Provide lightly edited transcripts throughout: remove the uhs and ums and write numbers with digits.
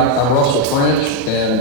I'm Russell French, and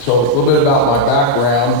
so a little bit about my background.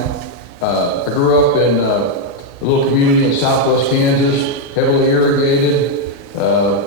I grew up in a little community in southwest Kansas, heavily irrigated.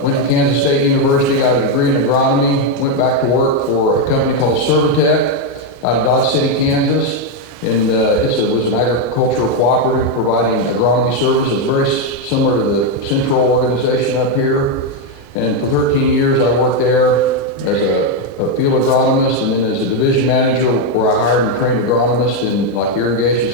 Went to Kansas State University, got a degree in agronomy, went back to work for a company called Servitech out of Dodge City, Kansas. And it was an agricultural cooperative providing agronomy services, very similar to the Central organization up here. And for 13 years I worked there as a field agronomist, and then as a division manager where I hired and trained agronomists in like irrigation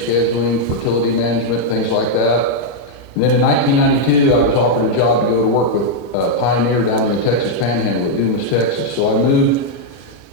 scheduling, fertility management, things like that. And then in 1992 I was offered a job to go to work with Pioneer down in the Texas Panhandle at Dumas, Texas. So I moved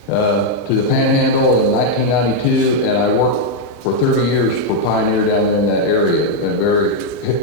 to the Panhandle in 1992, and I worked for 30 years for Pioneer down there in that area, a very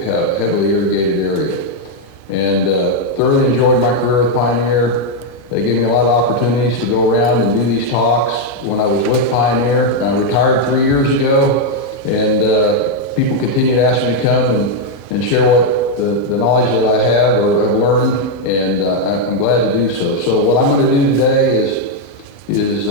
heavily irrigated area. And thoroughly enjoyed my career with Pioneer. They gave me a lot of opportunities to go around and do these talks when I was with Pioneer. I retired 3 years ago, and people continue to ask me to come and share what the knowledge that I have or have learned, and I'm glad to do so. So what I'm going to do today is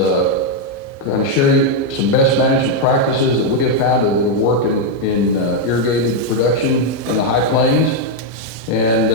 kind of share you some best management practices that we have found that work in irrigated production in the High Plains, and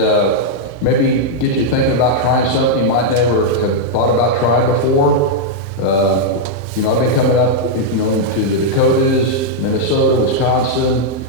maybe get you thinking about trying something you might never have thought about trying before. I've been coming up, into the Dakotas, Minnesota, Wisconsin,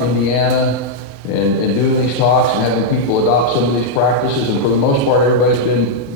Indiana, and doing these talks and having people adopt some of these practices. And for the most part, everybody's been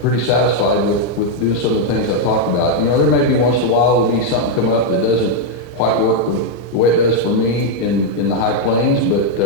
pretty satisfied with doing some of the things I've talked about. There may be once in a while there'll be something come up that doesn't quite work the way it does for me in the High Plains, but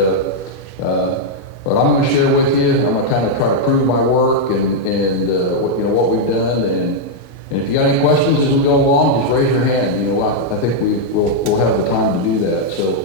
I'm going to share with you. I'm going to kind of try to prove my work and what we've done. And if you got any questions as we go along, just raise your hand. I think we'll have the time to do that. So,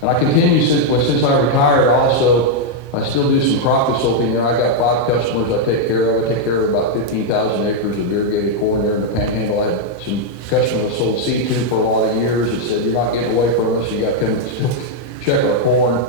and I continue since I retired. Also, I still do some crop consulting there. I got 5 customers I take care of. I take care of about 15,000 acres of irrigated corn there in the Panhandle. I had some customers that sold seed to for a lot of years and said, "You're not getting away from us. You got to come still check our corn."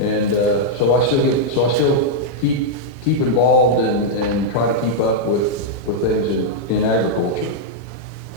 And so I still keep involved and try to keep up with things in agriculture.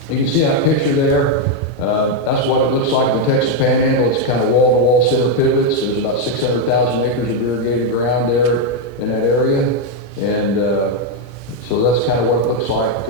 You can see that picture there. That's what it looks like in the Texas Panhandle. It's kind of wall-to-wall center pivots. There's about 600,000 acres of irrigated ground there in that area. And so that's kind of what it looks like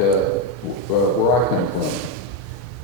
where I come from.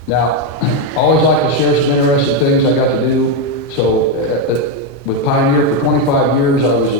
Now, I always like to share some interesting things I got to do. So with Pioneer for 25 years, I was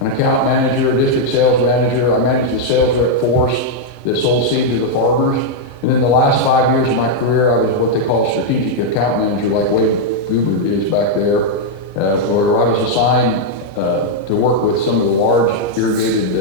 an account manager, a district sales manager. I managed the sales rep force that sold seed to the farmers. And then the last 5 years of my career, I was what they call strategic account manager, like Wade Goober is back there, where I was assigned to work with some of the large irrigated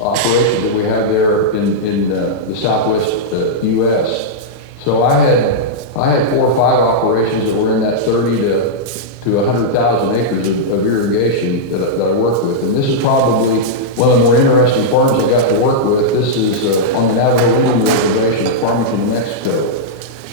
operations that we have there in the southwest U.S. So I had 4 or 5 operations that were in that 30 to 100,000 acres of irrigation that I work with. And this is probably one of the more interesting farms I got to work with. This is on the Navajo Indian Reservation at Farmington, New Mexico.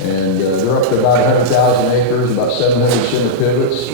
And they're up to about 100,000 acres, about 700 center pivots.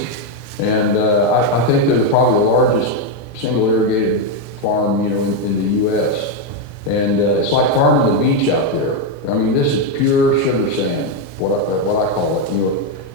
And I think they're probably the largest single irrigated farm, in the U.S. And it's like farming the beach out there. I mean, this is pure sugar sand, what I call it.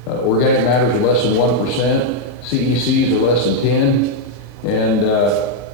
Organic matters are less than 1%, CECs are less than 10, and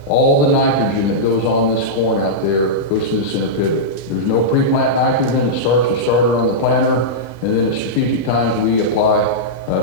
all the nitrogen that goes on this corn out there goes to the center pivot. There's no pre-plant nitrogen. It starts with starter on the planter, and then at strategic times we apply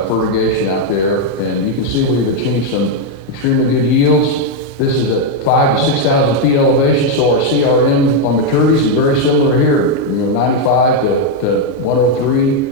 fertigation out there, and you can see we've achieved some extremely good yields. This is at 5,000 to 6,000 feet elevation, so our CRM on maturities is very similar here. 95 to 103.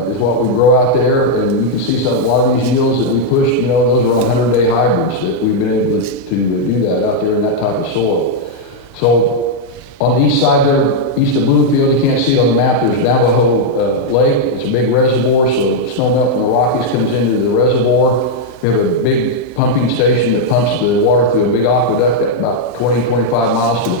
Is what we grow out there, and you can see a lot of these yields that we push, those are on 100-day hybrids that we've been able to do that out there in that type of soil. So on the east side there, east of Bloomfield, you can't see it on the map, there's Navajo Lake. It's a big reservoir, so snow melt from the Rockies comes into the reservoir. We have a big pumping station that pumps the water through a big aqueduct at about 20-25 miles to the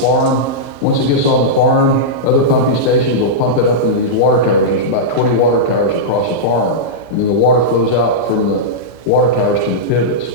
farm. Once it gets on the farm, other pumping stations will pump it up into these water towers. There's about 20 water towers across the farm. And then the water flows out from the water towers to the pivots.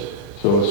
So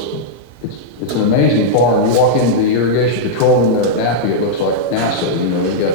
it's it's an amazing farm. You walk into the irrigation control room there at NAPI, it looks like NASA. You know, they've got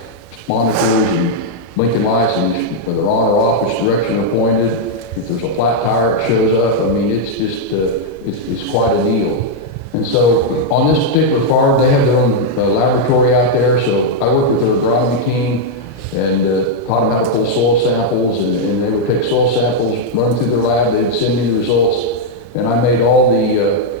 monitors and blinking lights, and whether on or off, which direction they're pointed. If there's a flat tire, it shows up. I mean, it's just, it's quite a deal. And so on this particular farm, they have their own laboratory out there. So I worked with their agronomy team and taught them how to pull soil samples, and they would take soil samples, run them through their lab, they'd send me the results, and I made all the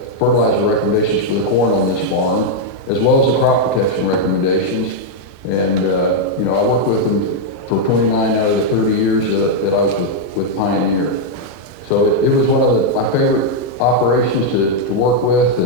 fertilizer recommendations for the corn on this farm, as well as the crop protection recommendations. And you know, I worked with them for 29 out of the 30 years that I was with Pioneer. So it was one of my favorite operations to work with,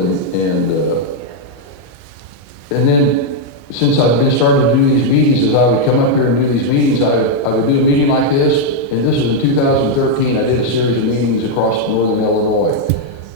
and then since I've been starting to do these meetings, as I would come up here and do these meetings, I would do a meeting like this, and this was in 2013. I did a series of meetings across northern Illinois,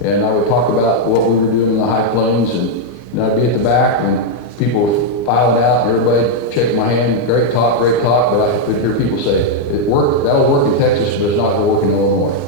and I would talk about what we were doing in the high plains, and I'd be at the back, and people were filing out, and everybody shaking my hand, great talk, but I could hear people say, it worked, that'll work in Texas, but it's not gonna work in Illinois.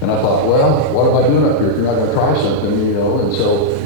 And I thought, well, what am I doing up here if you're not gonna try something, you know? And so,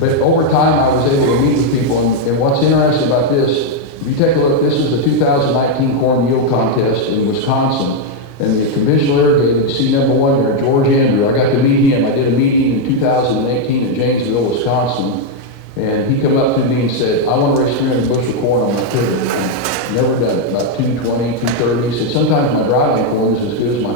but over time I was able to meet with people, and what's interesting about this, if you take a look, this is the 2019 corn yield contest in Wisconsin, and the conventional irrigated, see number one there, George Andrew, I got to meet him. I did a meeting in 2018 in Janesville, Wisconsin, and he come up to me and said, I want to raise 300 bushel of corn on my pivot. I've never done it, about 220, 230. He said, sometimes my dryland corn is as good as my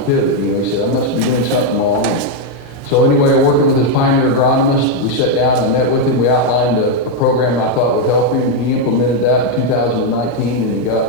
pivot. You know, he said, I must be doing something wrong. So anyway, working with his Pioneer agronomist, we sat down and met with him. We outlined a program I thought would help him. He implemented that in 2019, and he got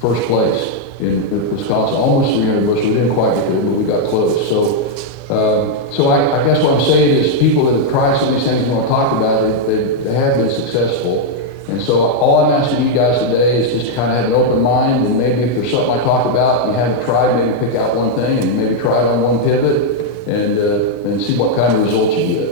first place in Wisconsin, almost 300 bushel. We didn't quite get there, but we got close. So I guess what I'm saying is people that have tried some of these things and want to talk about it, they have been successful. And so all I'm asking you guys today is just to kind of have an open mind, and maybe if there's something I talk about and you haven't tried, maybe pick out one thing and maybe try it on one pivot and see what kind of results you get.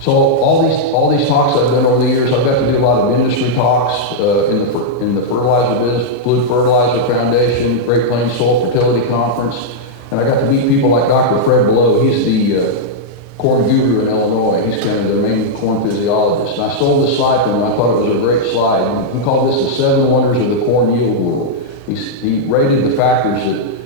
So all these talks I've done over the years, I've got to do a lot of industry talks in the fertilizer business, Blue Fertilizer Foundation, Great Plains Soil Fertility Conference, and I got to meet people like Dr. Fred Below. He's the corn guru in Illinois. He's kind of their main corn physiologist. And I stole this slide from him. I thought it was a great slide. He called this the 7 wonders of the corn yield world. He rated the factors that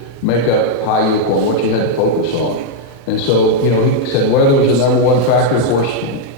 make up high yield corn, what you had to focus on. And so, you know, he said weather was the #1 factor. Of course,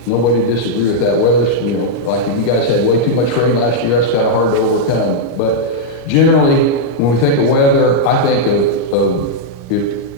nobody disagreed with that. Weather's, you know, like if you guys had way too much rain last year, that's kind of hard to overcome. But generally, when we think of weather, I think of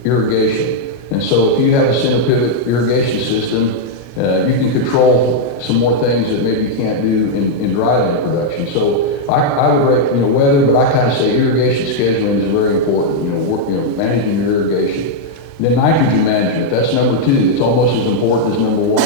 irrigation. And so if you have a center pivot irrigation system, you can control some more things that maybe you can't do in dryland production. So I would rate, you know, weather, but I kind of say irrigation scheduling is very important, managing your irrigation. Then nitrogen management, that's number 2. It's almost as important as number 1.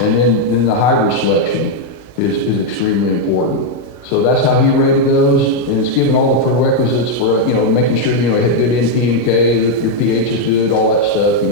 And then the hybrid selection is extremely important. So that's how he rated those, and it's given all the prerequisites for, making sure, you had good NP and K, that your pH is good, all that stuff,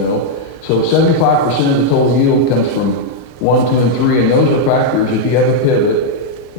So 75% of the total yield comes from 1, 2, and 3, and those are factors. If you have a pivot,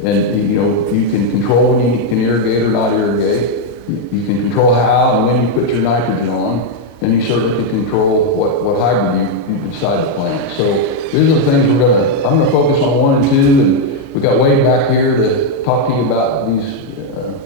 and, you can control when you can irrigate or not irrigate. You can control how and when you put your nitrogen on, and you certainly can control what hybrid you decide to plant. So these are the things I'm gonna focus on 1 and 2, and we got Wade back here to talk to you about these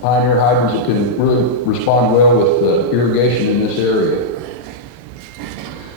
Pioneer hybrids that can really respond well with irrigation in this area.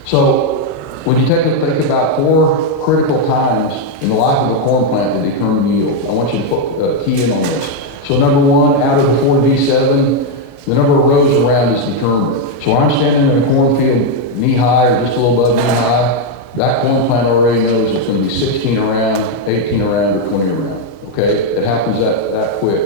So when you think about 4 critical times in the life of a corn plant to determine yield, I want you to key in on this. So number 1, out of the 4 D7, the number of rows around is determined. So when I'm standing in a cornfield knee high or just a little above knee high, that corn plant already knows it's going to be 16 around, 18 around, or 20 around. Okay, it happens that quick.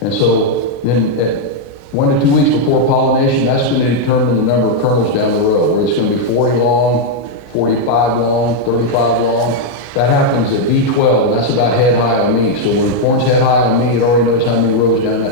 And so then at 1 to 2 weeks before pollination, that's going to determine the number of kernels down the row, where it's going to be 40 long, 45 long, 35 long. That happens at B12, and that's about head high on me. So when the corn's head high on me, it already knows how many rows down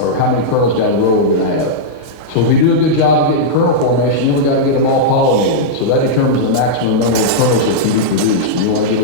or how many kernels down the row we're going to have. So if we do a good job of getting kernel formation, then we got to get them all pollinated. So that determines the maximum number of kernels that can be produced. And you want to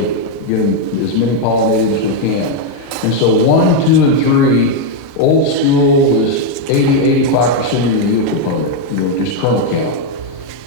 get them as many pollinated as we can. And so 1, 2, and 3, old school was 80-85% of your yield component, just kernel count.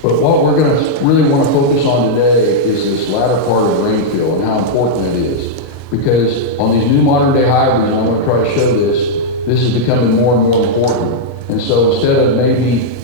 But what we're going to really want to focus on today is this latter part of grain field and how important it is. Because on these new modern day hybrids, and I'm going to try to show this is becoming more and more important. And so instead of maybe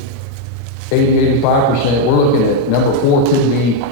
80-85%, we're looking at number 4 could be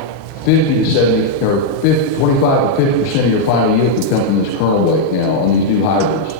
50 to 70, or 25 to 50% of your final yield could come from this kernel weight now on these new hybrids.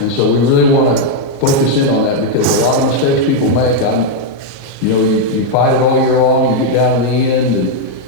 And so we really want to focus in on that because a lot of mistakes people make, you fight it all year long, you get down to the end,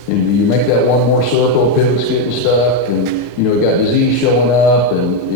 and you make that one more circle, pivots getting stuck, and you got disease showing up, and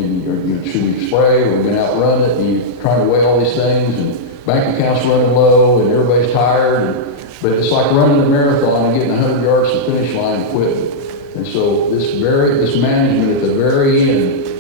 should we spray, or we're going to outrun it, and you're trying to weigh all these things, and bank accounts running low, and everybody's tired, but it's like running a marathon and getting 100 yards to the finish line and quitting. And so this management at the very end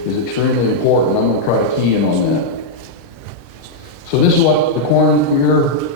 is extremely important. I'm going to try to key in on that. So this is what the corn ear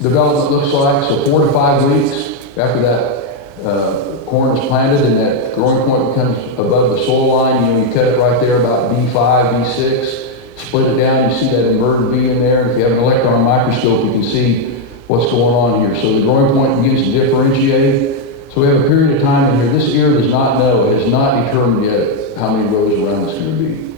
development looks like. So 4 to 5 weeks after that corn is planted and that growing point becomes above the soil line, you cut it right there about V5, V6, split it down, you see that inverted V in there. And if you have an electron microscope, you can see what's going on here. So the growing point begins to differentiate. So we have a period of time in here. This ear does not know, it has not determined yet how many rows around it's going to be.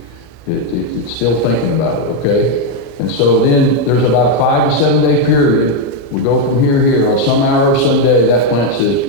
It's still thinking about it, okay? And so then there's about a 5 to 7 day period. We go from here to here. On some hour or some day, that plant says,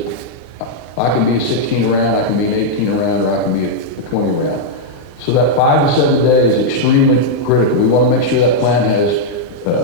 I can be a 16 around, I can be an 18 around, or I can be a 20 around. So that 5 to 7 days is extremely critical. We want to make sure that plant has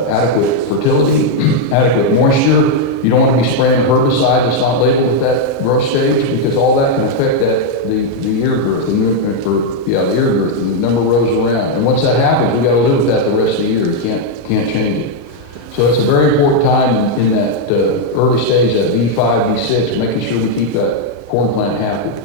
adequate fertility, adequate moisture. You don't want to be spraying herbicide that's not labeled at that growth stage because all that can affect the ear girth, the ear girth, and the number of rows around. And once that happens, we got to live with that the rest of the year. You can't change it. So it's a very important time in that early stage, that V5, V6, making sure we keep that corn plant happy.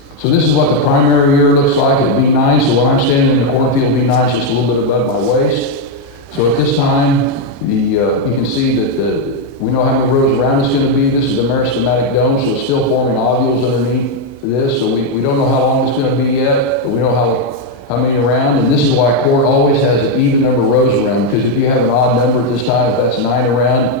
So this is what the primary ear looks like at V9. So when I'm standing in the cornfield, V9 is just a little bit above my waist. So at this time, you can see that we know how many rows around it's going to be. This is a meristematic dome, so it's still forming ovules underneath this. So we don't know how long it's going to be yet, but we know how many around. And this is why corn always has an even number of rows around, because if you have an odd number at this time, if that's 9 around,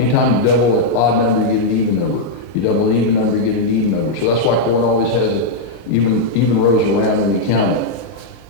anytime you double an odd number, you get an even number. You double an even number, you get an even number. So that's why corn always has even rows around when you count it.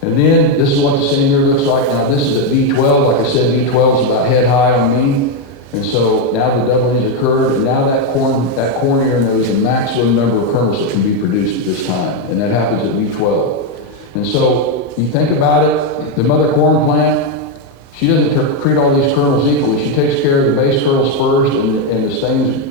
And then this is what the same ear looks like. Now this is at V12. Like I said, V12 is about head high on me. And so now the doubling has occurred, and now that corn ear knows the maximum number of kernels that can be produced at this time. And that happens at V12. And so you think about it, the mother corn plant, she doesn't treat all these kernels equally. She takes care of the base kernels first, and as things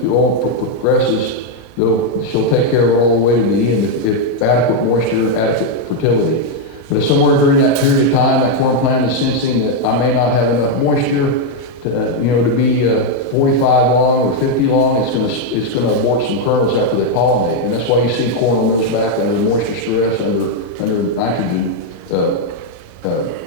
progresses, she'll take care of it all the way to the end if adequate moisture, adequate fertility. But if somewhere during that period of time, that corn plant is sensing that I may not have enough moisture to be 45 long or 50 long, it's going to abort some kernels after they pollinate. And that's why you see corn on those back under moisture stress, under nitrogen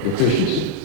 deficiency.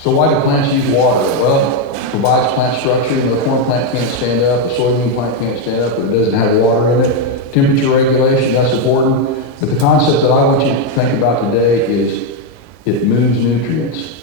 So why do plants use water? Well, it provides plant structure. The corn plant can't stand up, the soybean plant can't stand up, it doesn't have water in it. Temperature regulation, that's important. But the concept that I want you to think about today is it moves nutrients.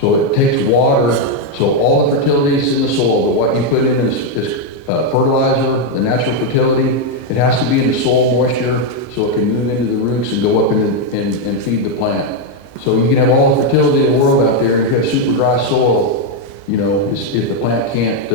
So it takes water, so all the fertility is in the soil, but what you put in is fertilizer, the natural fertility. It has to be in the soil moisture so it can move into the roots and go up and feed the plant. So you can have all the fertility in the world out there, and if you have super dry soil, if the plant can't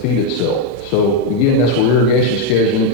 feed itself. So again, that's where irrigation scheduling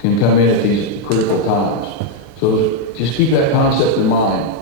can come in at these critical times. So just keep that concept in mind.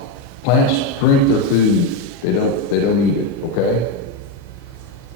Plants drink their food. They don't eat it, okay?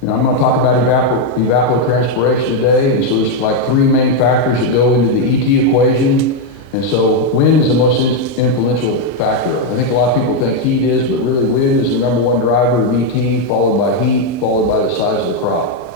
Now I'm going to talk about evapotranspiration today, and so there's like 3 main factors that go into the ET equation. And so wind is the most influential factor. I think a lot of people think heat is, but really wind is the #1 driver of ET, followed by heat, followed by the size of the crop.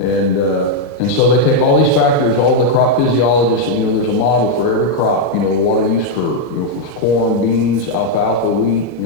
And so they take all these factors, all the crop physiologists, and there's a model for every crop, the water use curve, for corn, beans, alfalfa, wheat,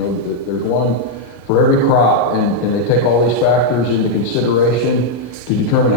there's one for every crop, and they take all these factors into consideration to determine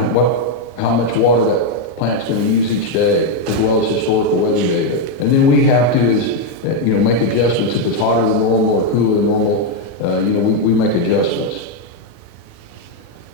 how much water that plant's going to use each day, as well as historical weather data. And then we have to, make adjustments if it's hotter than normal or cooler than normal. We make adjustments.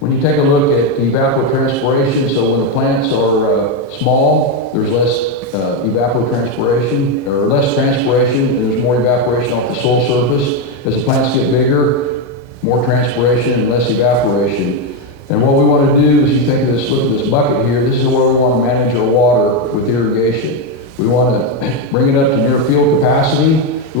When you take a look at evapotranspiration, so when the plants are small, there's less evapotranspiration, or less transpiration, and there's more evaporation off the soil surface. As the plants get bigger, more transpiration and less evaporation. And what we want to do is, you think of this, look at this bucket here, this is where we want to manage our water with irrigation. We want to bring it up to near field capacity. We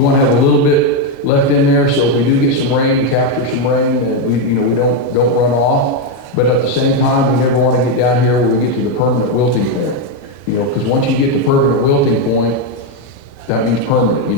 want to have a little bit left in there, so if we do get some rain, capture some rain, that we don't run off. But at the same time, we never want to get down here where we get to the permanent wilting point. Because once you get to permanent wilting point, that means permanent.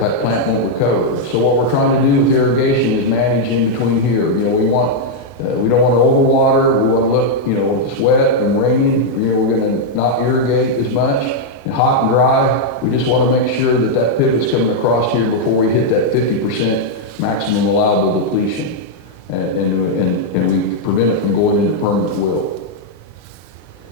That plant won't recover. So what we're trying to do with irrigation is manage in between here. We don't want to overwater. We want to look, if it's wet and raining, we're going to not irrigate as much. And hot and dry, we just want to make sure that that pivot's coming across here before we hit that 50% maximum allowable depletion. And we prevent it from going into permanent wilt.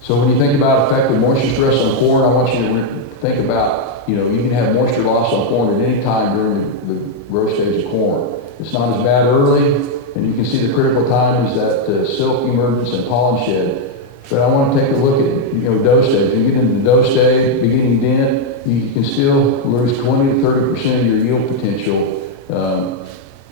So when you think about effective moisture stress on corn, I want you to think about, you can have moisture loss on corn at any time during the growth stage of corn. It's not as bad early, and you can see the critical time is that silk emergence and pollen shed. But I want to take a look at, dough stage. When you get into the dough stage, beginning dent, you can still lose 20 to 30% of your yield potential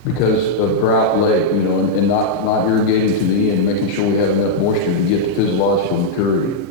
because of drought late, and not irrigating to the end, making sure we have enough moisture to get to physiological maturity.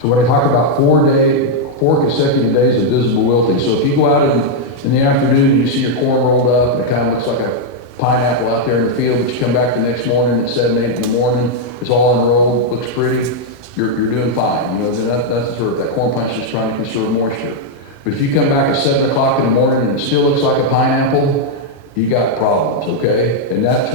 So when I talk about 4 consecutive days of visible wilting, so if you go out in the afternoon and you see your corn rolled up and it kind of looks like a pineapple out there in the field, but you come back the next morning at 7, 8 in the morning, it's all unrolled, looks pretty, you're doing fine. That's sort of, that corn plant's just trying to conserve moisture. But if you come back at 7 o'clock in the morning and it still looks like a pineapple, you got problems, okay? And that's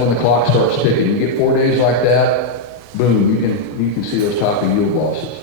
when the clock starts ticking. You get 4 days like that, boom, you can see those type of yield losses.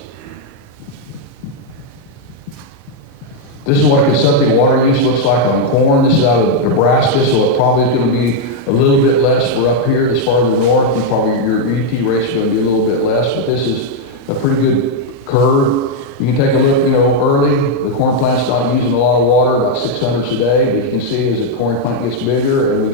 This is what consumptive water use looks like on corn. This is out of Nebraska, so it probably is going to be a little bit less for up here as far as the north, and probably your ET rates are going to be a little bit less, but this is a pretty good curve. You can take a look, early, the corn plant's not using a lot of water, about 600s a day, but you can see as the corn plant gets bigger and we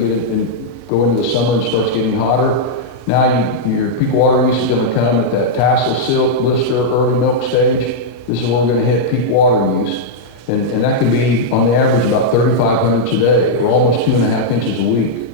go into the summer and starts getting hotter, now your peak water use is going to come at that tassel, silk, blister, early milk stage. This is where we're going to hit peak water use. And that can be, on the average, about 3,500 a day, or almost 2.5 inches a week.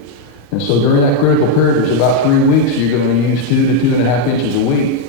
And so during that critical period, there's about 3 weeks, you're going to use 2 to 2.5 inches a week.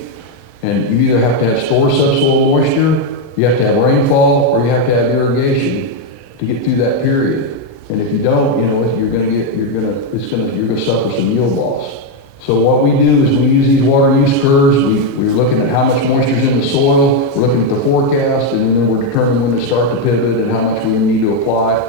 And you either have to have stored subsoil moisture, you have to have rainfall, or you have to have irrigation to get through that period. And if you don't, you're going to suffer some yield loss. So what we do is we use these water use curves. We're looking at how much moisture is in the soil. We're looking at the forecast, and then we're determining when to start to pivot and how much we need to apply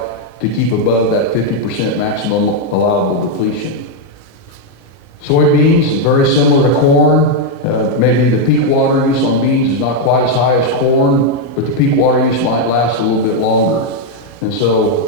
to keep above that 50% maximum allowable depletion. Soybeans is very similar to corn. Maybe the peak water use on beans is not quite as high as corn, but the peak water use might last a little bit longer. And so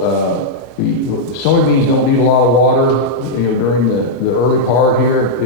soybeans don't need a lot of water, during the early part here.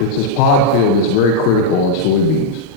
It's this pod field that's very critical in soybeans.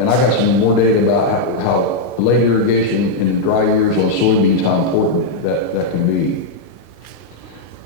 And I got some more data about how late irrigation in the dry years on soybeans, how important that can be.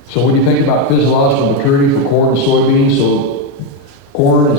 So when you think about physiological maturity for corn and soybeans, so corn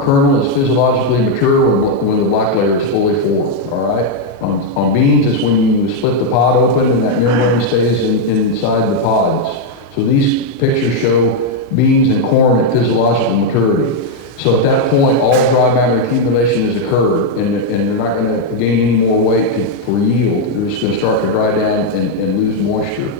kernel is physiologically mature when the black layer is fully formed, all right? On beans, it's when you split the pod open and that membrane stays inside the pods. So these pictures show beans and corn at physiological maturity. So at that point, all dry matter accumulation has occurred, and they're not going to gain any more weight for yield. They're just going to start to dry down and lose moisture.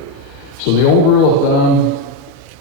So the old rule of thumb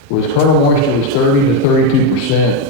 was kernel moisture was 30 to 32%.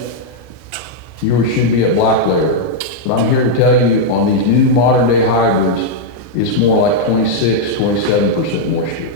You should be at black layer. But I'm here to tell you, on these new modern day hybrids, it's more like 26, 27% moisture.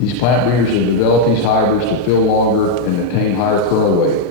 These plant breeders have developed these hybrids to fill longer and attain higher kernel weight.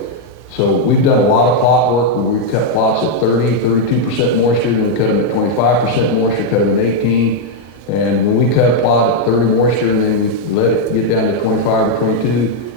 So we've done a lot of plot work where we've cut plots at 30, 32% moisture, and we cut them at 25% moisture, cut them at 18. And when we cut a plot at 30 moisture and then we let it get down to 25 or 22,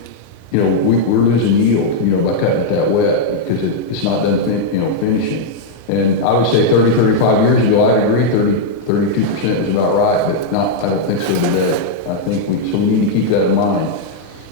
we're losing yield, by cutting it that wet because it's not done, finishing. And I would say 30, 35 years ago, I'd agree 32% was about right, but I don't think so today. I think we need to keep that in mind.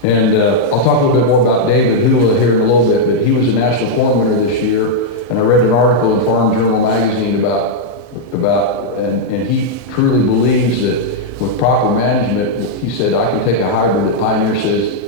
And I'll talk a little bit more about David Hula here in a little bit, but he was a national corn winner this year, and I read an article in Farm Journal magazine and he truly believes that with proper management, he said, I can take a hybrid that Pioneer says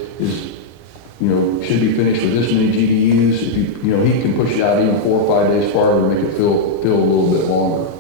should be finished with this many GDUs. If he can push it out even 4 or 5 days farther and make it feel a little bit longer.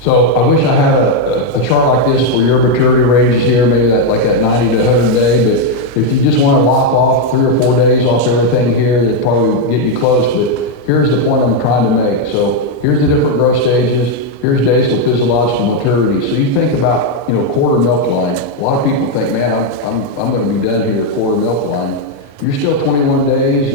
So I wish I had a chart like this for your maturity ranges here, maybe like that 90 to 100 day, but if you just want to lop off 3 or 4 days off everything here, that probably get you close, but here's the point I'm trying to make. So here's the different growth stages, here's days to physiological maturity. So you think about, quarter milk line. A lot of people think, man, I'm going to be done here at quarter milk line. You're still 21 days,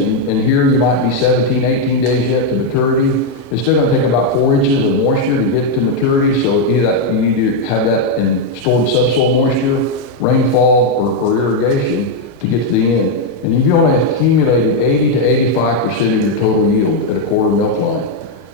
and here you might be 17, 18 days yet to maturity. It's still going to take about 4 inches of moisture to get to maturity, so you need to have that in stored subsoil moisture, rainfall, or irrigation to get to the end. And you've only accumulated 80 to 85% of your total yield at a quarter milk line.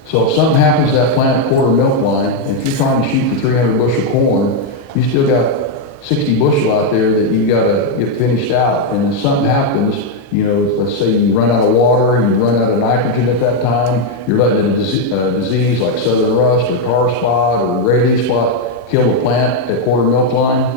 So if something happens to that plant at quarter milk line, and if you're trying to shoot for 300 bushel corn, you still got 60 bushel out there that you got to get finished out. And if something happens, let's say you run out of water, you run out of nitrogen at that time, you're letting a disease like southern rust or tar spot or gray leaf spot kill the plant at quarter milk line,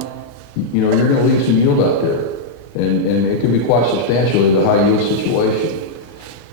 you're going to leave some yield out there. And it can be quite substantial in a high yield situation.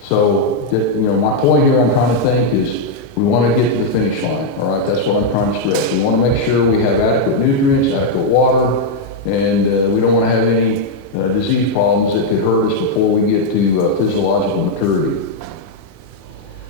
So, my point here I'm trying to think is we want to get to the finish line, all right? That's what I'm trying to stress. We want to make sure we have adequate nutrients, adequate water, and we don't want to have any disease problems that could hurt us before we get to physiological maturity.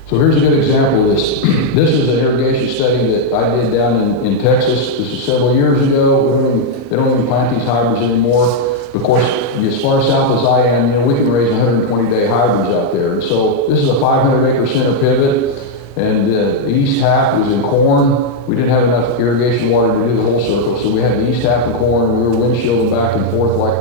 So here's a good example of this. This is an irrigation study that I did down in Texas. This is several years ago. They don't even plant these hybrids anymore. Of course, as far south as I am, we can raise 120-day hybrids out there. And so this is a 500-acre center pivot, and the east half was in corn. We didn't have enough irrigation water to do the whole circle, so we had the east half in corn, and we were windshielding back and forth like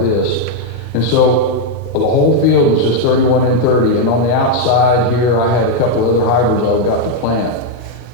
this. And so the whole field was just 31 and 30, and on the outside here, I had a couple other hybrids I got to plant.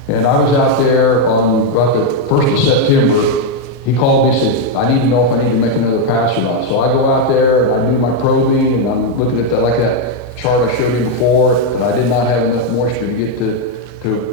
And I was out there on about the 1st of September. He called me and said, I need to know if I need to make another pass or not. So I go out there and I do my probing, and I'm looking at that chart I showed you before, and I did not have enough moisture to get to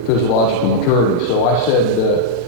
physiological maturity. So I said, the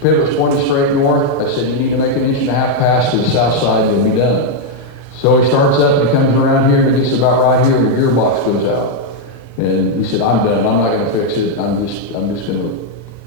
pivot was pointed straight north. I said, you need to make an 1.5 inch pass to the south side and it'll be done. So he starts up and he comes around here and he gets about right here and the gearbox goes out. And he said, I'm done. I'm not going to fix it.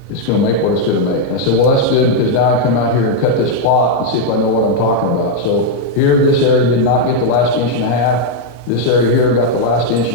It's going to make what it's going to make. And I said, well, that's good, because now I come out here and cut this plot and see if I know what I'm talking about. So here, this area did not get the last 1.5 inches. This area here got the last 1.5 inches.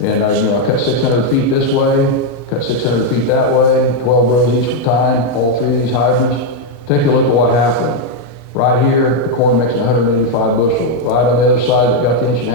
And I cut 600 feet this way, cut 600 feet that way, 12 rows each time, all 3 of these hybrids. Take a look at what happened. Right here, the corn makes 185 bushel. Right on the other side that got the 1.5 inches,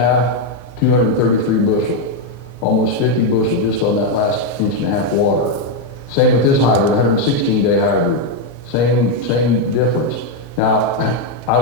233 bushel. Almost 50 bushel just on that last 1.5 inches water. Same with this hybrid, 116-day hybrid. Same difference. Now, I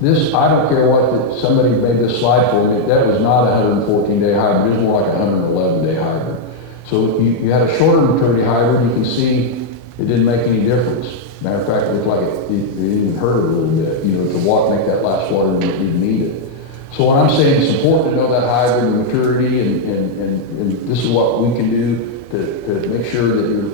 don't care what somebody made this slide for me. That was not a 114-day hybrid. It was more like a 111-day hybrid. So you had a shorter maturity hybrid. You can see it didn't make any difference. Matter of fact, it looked like it even hurt a little bit. To make that last water you needed. So what I'm saying, it's important to know that hybrid maturity, and this is what we can do to make sure that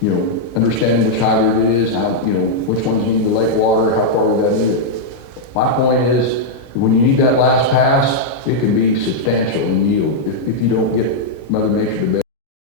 you're understanding which hybrid it is, how which ones need the lake water, how far we got to need it. My point is, when you need that last pass, it can be substantial in yield if you don't get Mother Nature to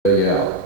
bail you out.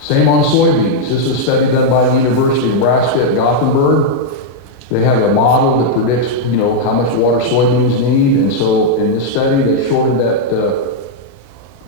Same on soybeans. This is a study done by the University of Nebraska at Gothenburg. They have a model that predicts, how much water soybeans need, and so in this study, they shorted that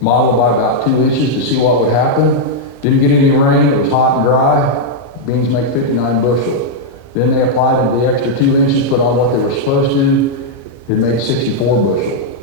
model by about 2 inches to see what would happen. Didn't get any rain, it was hot and dry. Beans make 59 bushel. Then they applied the extra 2 inches, put on what they were supposed to, it made 64 bushel.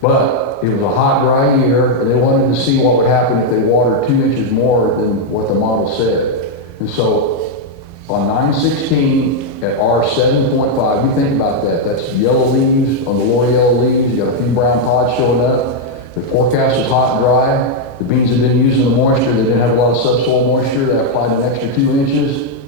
But it was a hot, dry year, and they wanted to see what would happen if they watered 2 inches more than what the model said. And so on 9/16 at R7.5, you think about that, that's yellow leaves, on the lower yellow leaves, you got a few brown pods showing up. The forecast is hot and dry. The beans that didn't use the moisture, they didn't have a lot of subsoil moisture, they applied an extra 2 inches,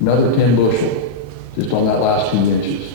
another 10 bushel, just on that last 2 inches.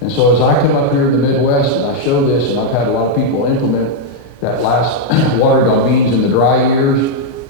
And so as I come up here in the Midwest and I show this, and I've had a lot of people implement that last watered on beans in the dry years,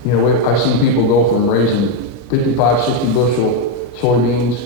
you know, I've seen people go from raising 55, 60 bushel soybeans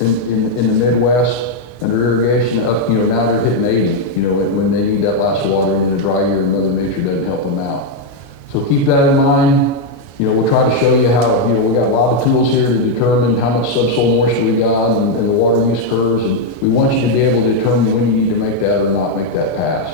in the Midwest under irrigation up, you know, now they're hitting 80, you know, when they need that last watering in a dry year and Mother Nature doesn't help them out. So keep that in mind. You know, we'll try to show you how, you know, we got a lot of tools here to determine how much subsoil moisture we got and the water use curves, and we want you to be able to determine when you need to make that or not make that pass.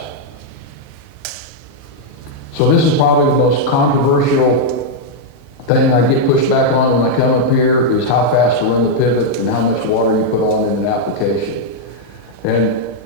So this is probably the most controversial thing I get pushed back on when I come up here is how fast to run the pivot and how much water you put on in an application. And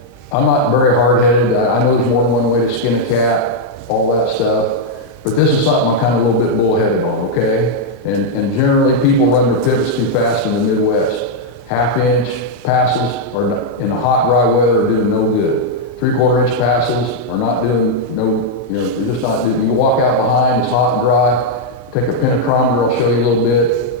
I'm not very hard-headed. I know there's more than one way to skin a cat, all that stuff. But this is something I'm kind of a little bit bullheaded on, okay? And generally people run their pivots too fast in the Midwest. Half-inch passes are in the hot, dry weather are doing no good. 3/4 inch passes are not doing no, you know, they're just not doing, you walk out behind, it's hot and dry, take a pentometer, I'll show you a little bit.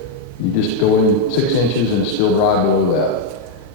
You just go in 6 inches and it's still dry below that.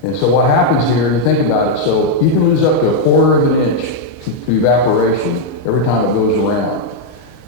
And so what happens here, you think about it, so you can lose up to 1/4 of an inch to evaporation every time it goes around.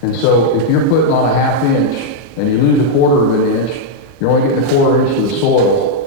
And so if you're putting on a 1/2 inch and you lose 1/4 of an inch, you're only getting 1/4 inch of the soil,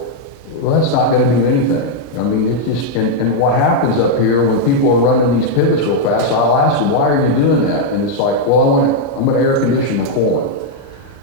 well, that's not going to do anything. I mean, it just, and what happens up here when people are running these pivots real fast, I'll ask them, why are you doing that? And it's like, well, I'm going to air condition the corn.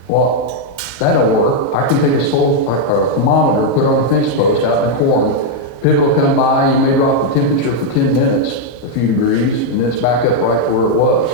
Well, that'll work. I can take a thermometer, put it on a fence post out in the corn, pivot will come by, you may drop the temperature for 10 minutes, a few degrees, and then it's back up right where it was.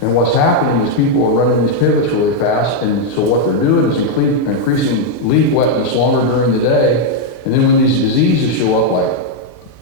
And what's happening is people are running these pivots really fast, and so what they're doing is increasing leaf wetness longer during the day, and then when these diseases show up like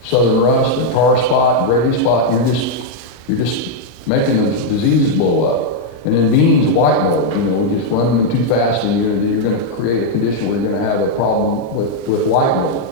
southern rust and tar spot and Brady spot, you're just making those diseases blow up. And then beans, white mold, you know, just running them too fast, and you're going to create a condition where you're going to have a problem with white mold.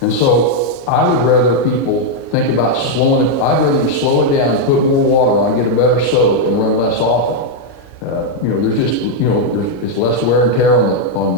And so I would rather people think about slowing it. I'd rather you slow it down and put more water on, get a better soak, and run less often. You know, there's just, you know, it's less wear and tear on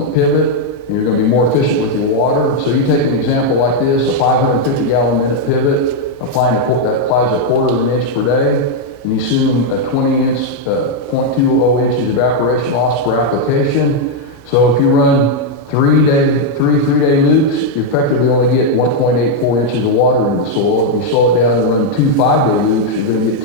the pivot, and you're going to be more efficient with your water. So you take an example like this, a 550-gallon-minute pivot, that applies 1/4 of an inch per day, and you assume a 20-inch, 0.20 inches evaporation loss per application. So if you run three-day loops, you effectively only get 1.84 inches of water into the soil. If you slow it down and run 2 5-day loops, you're going to get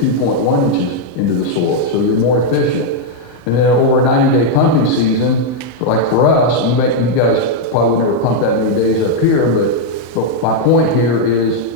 2.1 inches into the soil. So you're more efficient. And then over a 90-day pumping season, like for us, you guys probably would never pump that many days up here, but my point here is,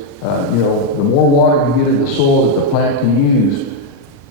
you know, the more water you get in the soil that the plant can use,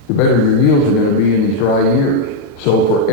the better your yields are going to be in these dry years. So for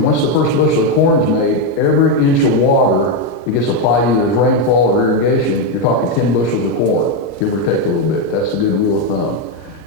once the first bushel of corn is made, every inch of water that gets applied either as rainfall or irrigation, you're talking 10 bushels of corn, give or take a little bit. That's a good rule of thumb.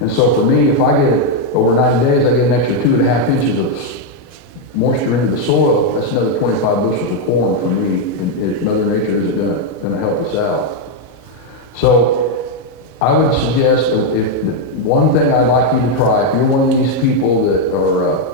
And so for me, if I get over 90 days, I get an extra 2.5 inches of moisture into the soil. That's another 25 bushels of corn for me. And Mother Nature is going to help us out. So I would suggest, if one thing I'd like you to try, if you're one of these people that are,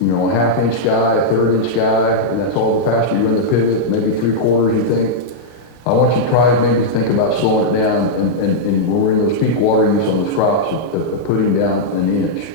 you know, a 1/2 inch guy, a 1/3 inch guy, and that's all the faster you run the pivot, maybe 3/4 you think, I want you to try maybe think about slowing it down and when we're in those peak water use on those crops of putting down an inch.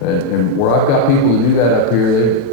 And where I've got people to do that up here,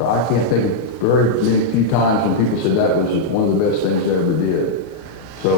I can't think of very many few times when people said that was one of the best things they ever did. So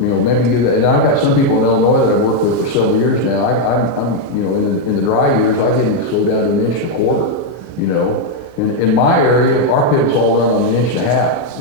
you know, maybe give that. And I've got some people in Illinois that I've worked with for several years now. I'm you know, in the dry years, I get them to slow down to 1.25 inches. You know, in my area, our pivots all run on 1.5 inches.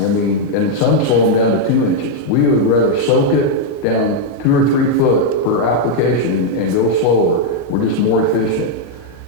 I mean, and some slow them down to 2 inches. We would rather soak it down 2 or 3 foot per application and go slower. We're just more efficient.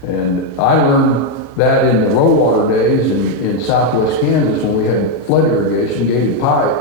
And I learned that in the low water days in southwest Kansas when we had flood irrigation, gated pipe,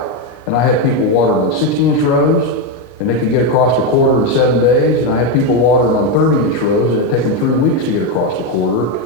and I had people watering on 60-inch rows, and they could get across the quarter in 7 days, and I had people watering on 30-inch rows, and it'd take them 3 weeks to get across the quarter.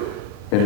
And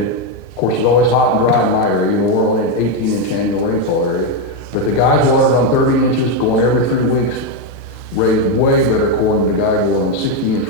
of course, it's always hot and dry in my area. You know, we're only an 18-inch annual rainfall area. But the guys watered on 30 inches, going every 3 weeks, raise way better corn than the guy going 60-inch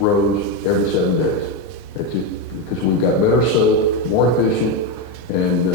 rows every 7 days. It's just because we've got better soap, more efficient, and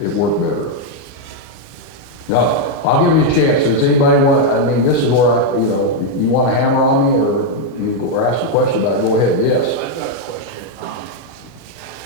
it worked better. Now, I'll give you a chance. Does anybody want, I mean, this is where you want to hammer on me or ask a question about it, go ahead, yes. I've got a question.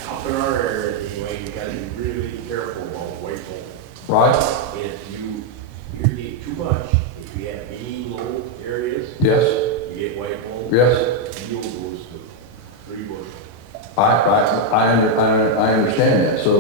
Up in our area, anyway, you gotta be really careful about white mold. Right? If you irrigate too much, if you have any low areas, Yes, you get white mold. yes. Yield goes to 3 bushel. I understand that. So,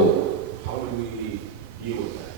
How do we deal with that?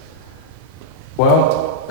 well,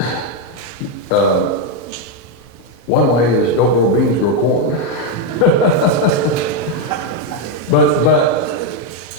one way is don't grow beans, grow corn.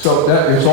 So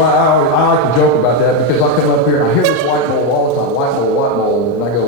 I like to joke about that because I come up here and I hear this white mold all the time, white mold, and I go,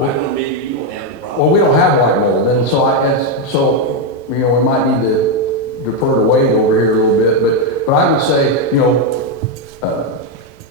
I don't know, maybe you don't have the problem. well, we don't have white mold, and so we might need to defer to Wade over here a little bit, but I would say,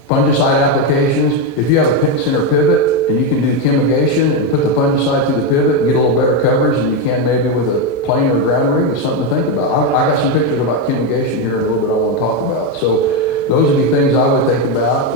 fungicide applications, if you have a pin center pivot and you can do chemigation and put the fungicide through the pivot and get a little better coverage than you can maybe with a plane or ground rig, is something to think about. I got some pictures about chemigation here in a little bit I want to talk about. So those would be things I would think about,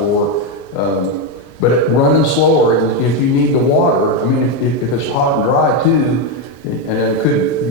but running slower, if you need the water, I mean, if it's hot and dry too, and you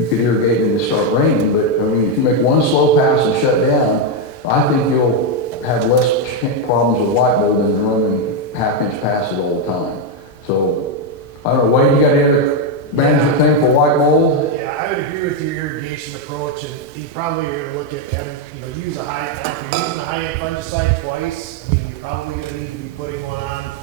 could irrigate and it start raining, but I mean, if you make one slow pass and shut down, I think you'll have less problems with white mold than running half-inch passes all the time. So, I don't know, Wade, you got any other management thing for white mold? Yeah, I would agree with your irrigation approach, and you probably are gonna look at having, use if you're using a high-end fungicide twice, I mean, you're probably gonna need to be putting one on,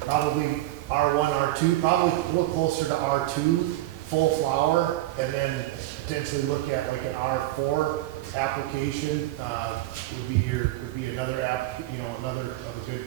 probably R1, R2, probably a little closer to R2, full flower, and then potentially look at like an R4 application, would be another app, another of a good,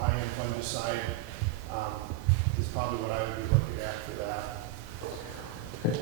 high-end fungicide, is probably what I would be looking at for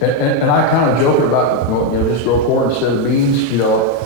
that. And I kind of joke about, just grow corn instead of beans, we don't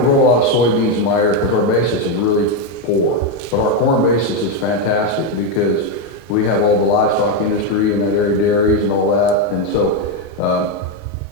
grow a lot of soybeans in my area because our basis is really poor, but our corn basis is fantastic because we have all the livestock industry in that area, dairies and all that, and so,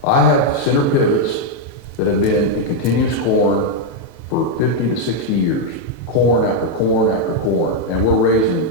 I have center pivots that have been in continuous corn for 50 to 60 years. Corn after corn after corn. And we're raising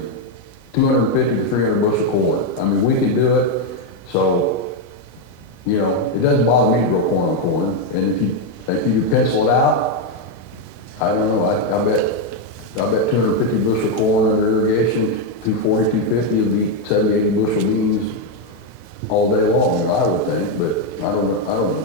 250 to 300 bushel corn. I mean, we can do it. So, it doesn't bother me to grow corn on corn. And if you pencil it out, I don't know, I bet 250 bushel corn under irrigation, 240, 250 would be 70, 80 bushel beans all day long, I would think, but I don't know.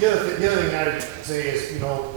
The other thing I'd say is,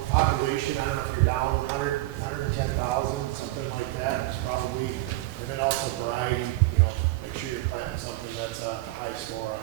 population, I don't know if you're down 100, 110,000, something like that, it's probably, and then also variety, make sure you're planting something that's a high score on.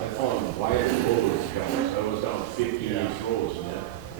I found wide rows counts, I was down 50-inch rows, and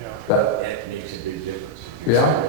Yeah. that makes a big difference. Yeah,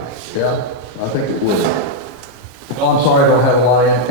I think it would. Well, I'm sorry I don't have a lot of,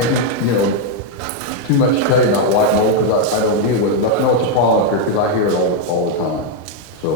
too much to tell you about white mold because I don't deal with it, but I know it's a problem up here because I hear it all the time. So,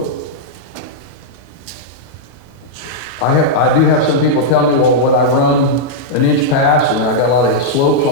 I do have some people tell me, well, when I run an inch pass and I got a lot of slopes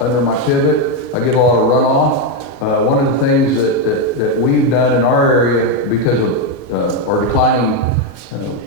under my pivot, I get a lot of runoff. One of the things that we've done in our area because of our declining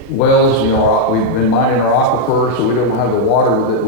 wells, we've been mining our aquifer, so we don't have the water that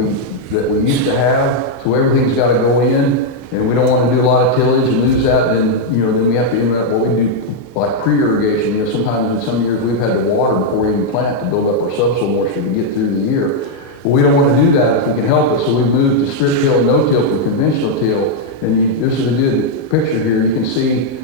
we used to have. So everything's got to go in, and we don't want to do a lot of tillage and lose that. And then we have to end up what we do like pre-irrigation. Sometimes in some years we've had to water before we even plant to build up our subsoil moisture to get through the year. But we don't want to do that if we can help it. So we've moved to strip till and no till from conventional till. And this is a good picture here. You can see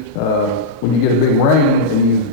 when you get a big rain and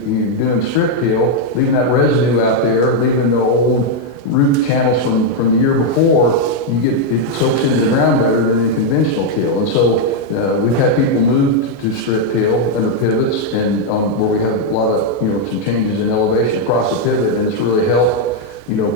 you're doing strip till, leaving that residue out there, leaving the old root channels from the year before, it soaks into the ground better than in conventional till. And so we've had people move to strip till under pivots, and where we have a lot of some changes in elevation across the pivot, and it's really helped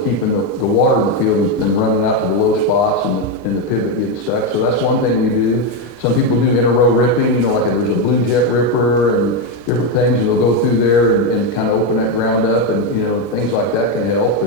keeping the water in the field and running out to the low spots and the pivot gets stuck. So that's one thing we do. Some people do inter-row ripping, like there's a blue jet ripper and different things, and they'll go through there and kind of open that ground up, and things like that can help.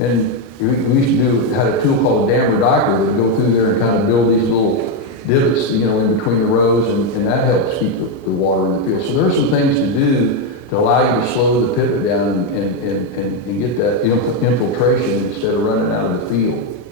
And we used to do, had a tool called a dammer diker that would go through there and kind of build these little divots, you know, in between the rows, and that helps keep the water in the field. So there are some things to do to allow you to slow the pivot down and get that infiltration instead of running out of the field.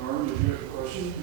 Norm, did you have a question?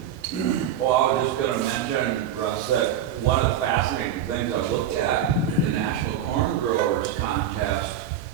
Well, I was just gonna mention, Russ, that one of the fascinating things I looked at in the National Corn Growers Contest,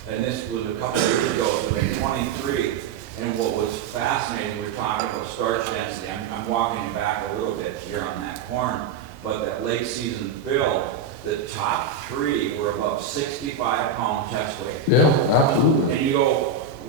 and this was a couple of years ago, it was in 23, and what was fascinating, we were talking about starch density, I'm walking you back a little bit here on that corn, but that late season fill, the top 3 were above 65 pound chest weight. Yeah, absolutely. And you go,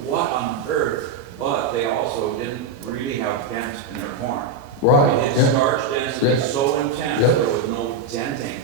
what on earth? But they also didn't really have dents in their corn. Right, Its yeah. starch density Yeah. is so intense, Yep. there was no denting.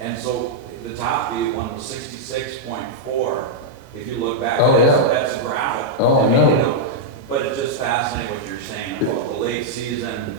And so the top one was 66.4. If you look back, Oh, yeah. that's gravel. Oh, I mean, know. But it's just fascinating what you're saying about the late season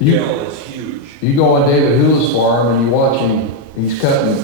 You- fill is huge. You go on David Hula's farm and you watch him, he's cutting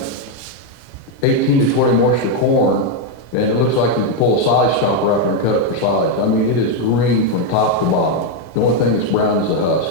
18 to 20 moisture corn, and it looks like he can pull a size chopper out there and cut it for size. I mean, it is green from top to bottom. The only thing that's brown is the husk.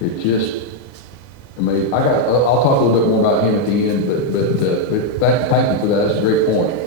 It's just amazing. I'll talk a little bit more about him at the end, but thank you for that. That's a great point.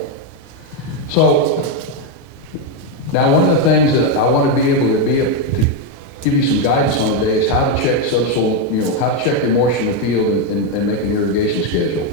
So, now one of the things that I want to be able to give you some guidance on today is how to check subsoil, you know, how to check your moisture in the field and make an irrigation schedule.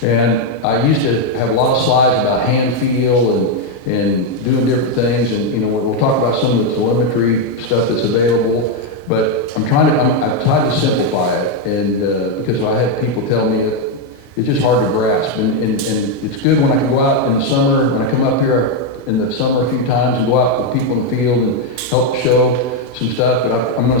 And I used to have a lot of slides about hand feel and doing different things, and you know, we'll talk about some of the telemetry stuff that's available, but I've tried to simplify it, and because I had people tell me that it's just hard to grasp, and it's good when I can go out in the summer, when I come up here in the summer a few times and go out with people in the field and help show some stuff, but I'm going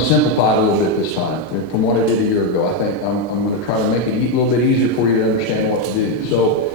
to simplify it a little bit this time from what I did a year ago. I think I'm going to try to make it a little bit easier for you to understand what to do. So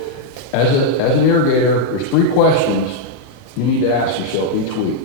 as an irrigator, there's 3 questions you need to ask yourself each week.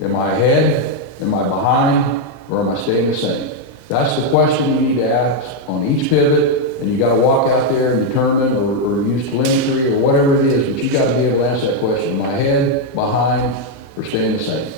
Am I ahead? Am I behind? Or am I staying the same? That's the question you need to ask on each pivot, and you got to walk out there and determine or use telemetry or whatever it is, but you got to be able to answer that question. Am I ahead, behind, or staying the same?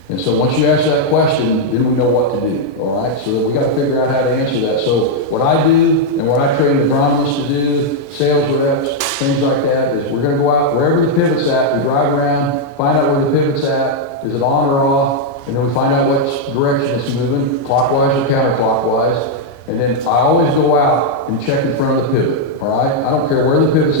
And so once you ask that question, then we know what to do, all right? So we got to figure out how to answer that. So what I do and what I train the agronomists to do, sales reps, things like that, is we're going to go out wherever the pivot's at, we drive around, find out where the pivot's at, is it on or off, and then we find out what direction it's moving, clockwise or counterclockwise, and then I always go out and check in front of the pivot, all right? I don't care where the pivot's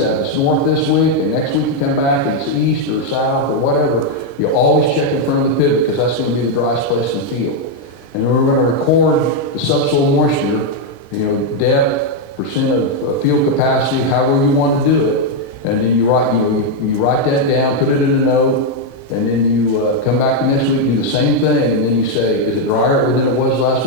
at. If it's north this week, and next week you come back and it's east or south or whatever, you always check in front of the pivot because that's going to be the driest place in the field. And then we're going to record the subsoil moisture, you know, depth, percent of field capacity, however you want to do it. And then you write that down, put it in a note, and then you come back next week, do the same thing, and then you say, is it drier than it was last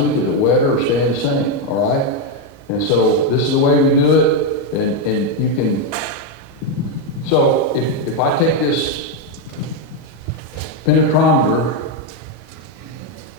week? Is it wetter or staying the same? All right? And so this is the way we do it, and you can. So if I take this penetrometer,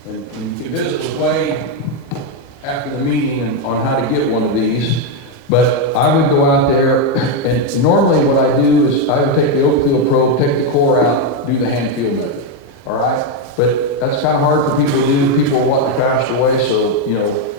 and you can visit with Wayne after the meeting on how to get one of these, but I would go out there, and normally what I do is I would take the Oakfield probe, take the core out, do the hand feel method, all right? But that's kind of hard for people to do. People want the faster way, so, you know,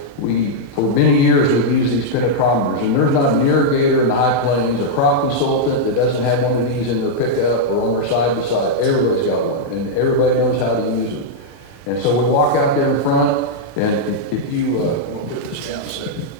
for many years we've used these penetrometers, and there's not an irrigator in the High Plains, a crop consultant that doesn't have one of these in their pickup or on their side by side. Everybody's got one, and everybody knows how to use them. And so we walk out there in front, and if you, we'll put this down a second.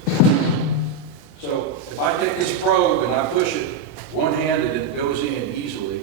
So if I take this probe and I push it one-handed and it goes in easily,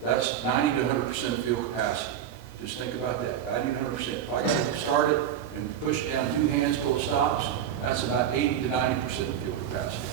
that's 90 to 100% of field capacity. Just think about that, 90 to 100%. If I got to start it and push it down 2 hands till it stops, that's about 80 to 90% of field capacity.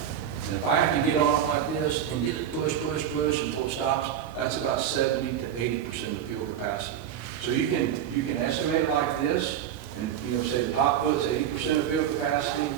And if I have to get on it like this and get it push until it stops, that's about 70 to 80% of field capacity. So you can estimate it like this, and you know, say the top foot's 80% of field capacity,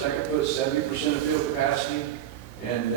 second foot's 70% of field capacity, and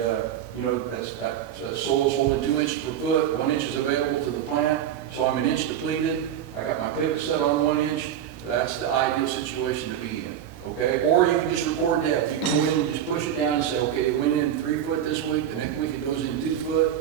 you know, that soil's only 2 inches per foot, 1 inch is available to the plant, so I'm 1 inch depleted. I got my pivot set on 1 inch. That's the ideal situation to be in. Okay, or you can just record depth. You can go in and just push it down and say, okay, it went in 3 foot this week. The next week it goes in 2 foot.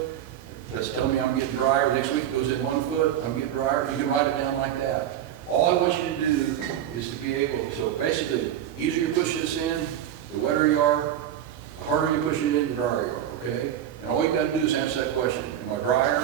That's telling me I'm getting drier. Next week it goes in 1 foot, I'm getting drier. You can write it down like that. All I want you to do is to be able, so basically, the easier you push this in, the wetter you are, the harder you push it in, the drier you are, okay? And all you gotta do is answer that question. Am I drier?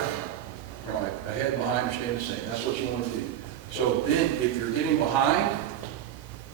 Am I ahead, behind, or staying the same? That's what you want to do. So then, if you're getting behind,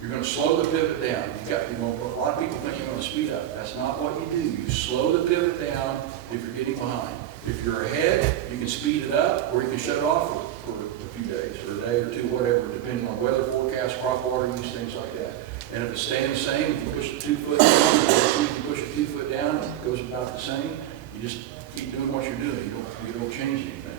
you're going to slow the pivot down. A lot of people think you're going to speed up. That's not what you do. You slow the pivot down if you're getting behind. If you're ahead, you can speed it up, or you can shut it off for a few days, or a day or two, whatever, depending on weather forecast, crop water use, things like that. And if it's staying the same, if you push it 2 foot down, if you push it 2 foot down, it goes about the same. You just keep doing what you're doing. You don't change anything.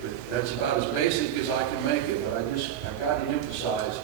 But that's about as basic as I can make it. But I've got to emphasize,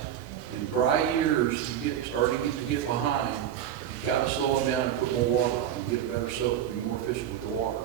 in dry years, starting to get behind, you've got to slow them down and put more water on and get a better soak, be more efficient with the water.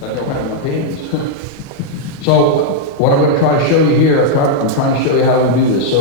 I don't have my pens. So what I'm going to try to show you here, I'm trying to show you how we do this. So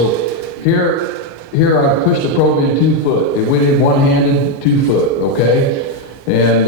here I pushed the probe in 2 foot. It went in one-handed, 2 foot, okay? And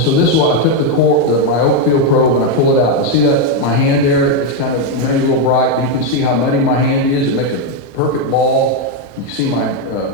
so this is what I took my Oakfield probe and I pull it out. You see that my hand there? It's kind of maybe a little bright. You can see how muddy my hand is. It makes a perfect ball. You see my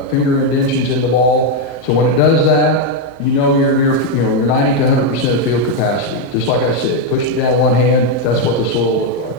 finger indentions in the ball. So when it does that, you know you're near, 90 to 100% of field capacity. Just like I said, push it down one hand, that's what the soil looks like.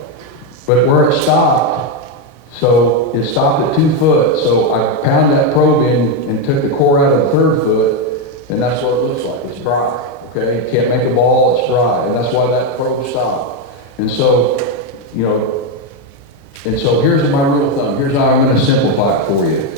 But where it stopped, so it stopped at 2 foot, so I pounded that probe in and took the core out of the 3rd foot, and that's what it looks like. It's dry, okay? You can't make a ball, it's dry, and that's why that probe stopped. And so, here's my rule of thumb. Here's how I'm going to simplify it for you.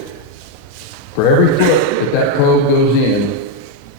For every foot that probe goes in,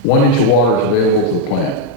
1 inch of water is available to the plant.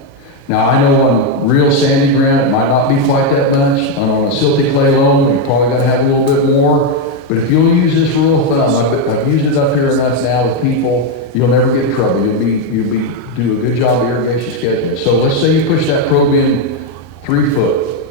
Now I know on real sandy ground it might not be quite that much. And on a silty clay loam you're probably going to have a little bit more. But if you'll use this rule of thumb, I've used it up here enough now with people, you'll never get in trouble. You'll do a good job of irrigation scheduling. So let's say you push that probe in 3 foot.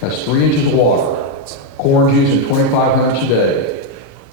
That's 3 inches of water. Corn's using 2,500 a day.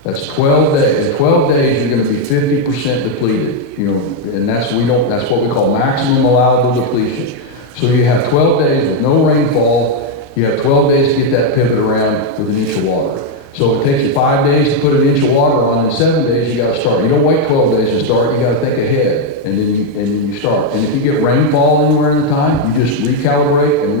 That's 12 days. In 12 days, you're going to be 50% depleted. And that's what we call maximum allowable depletion. So you have 12 days with no rainfall. You have 12 days to get that pivot around with an inch of water. So it takes you 5 days to put an inch of water on, and 7 days you got to start. You don't wait 12 days to start. You got to think ahead, and then you start. And if you get rainfall anywhere in the time, you just recalibrate and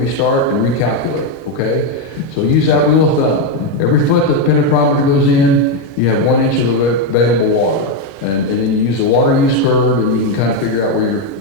restart and recalculate. Okay. So use that rule of thumb. Every foot that the penetrometer goes in, you have 1 inch of available water. And then you use the water use curve, and you can kind of figure out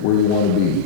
where you want to be.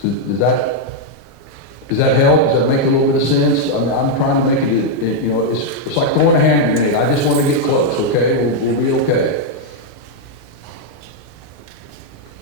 So does that help? Does that make a little bit of sense? I'm trying to make it, it's like throwing a hand grenade. I just want to get close, okay? We'll be okay.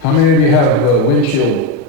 How many of you have windshield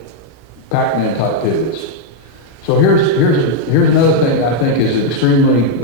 Pac-Man type pivots? So here's another thing I think is extremely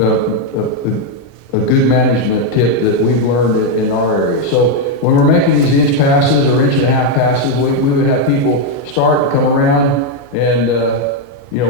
a good management tip that we've learned in our area. So when we're making these inch passes or inch and a half passes, we would have people start to come around and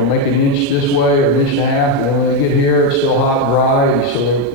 make an inch this way or an inch and a half, and then when they get here, it's still hot and dry, and so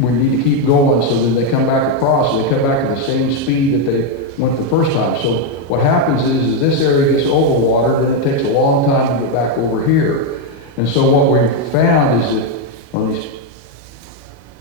we need to keep going so that they come back across, so they come back at the same speed that they went the first time. So what happens is this area gets overwatered, and it takes a long time to get back over here. And so what we found is that on these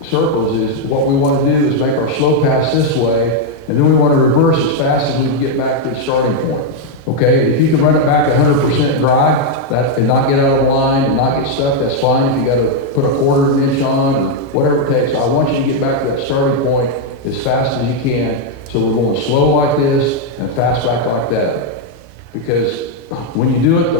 circles is what we want to do is make our slow pass this way, and then we want to reverse as fast as we can get back to the starting point. Okay, if you can run it back 100% dry, and not get out of line and not get stuck, that's fine. If you got to put a 1/4 inch on or whatever it takes, I want you to get back to that starting point as fast as you can. So we're going slow like this and fast back like that. Because when you do it the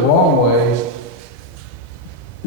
wrong way,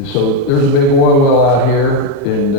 so there's a big oil well out here, and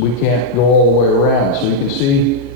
we can't go all the way around. So you can see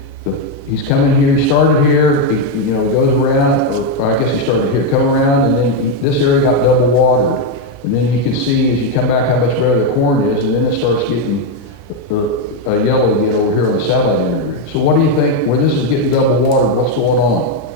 he's coming here, he started here, he goes around, or I guess he started here, come around, and then this area got double watered. And then you can see as you come back how much better the corn is, and then it starts getting yellow again over here on the satellite imagery. So what do you think, when this is getting double watered, what's going on?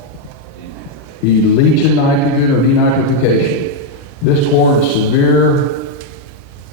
You leaching nitrogen or denitrification. This corn is severe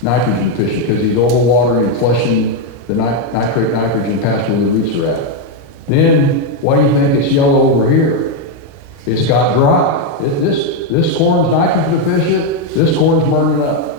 nitrogen deficient because he's overwatering and flushing the nitrate nitrogen past where the roots are at. Then, why do you think it's yellow over here? It's got dry. This corn's nitrogen deficient, this corn's burning up.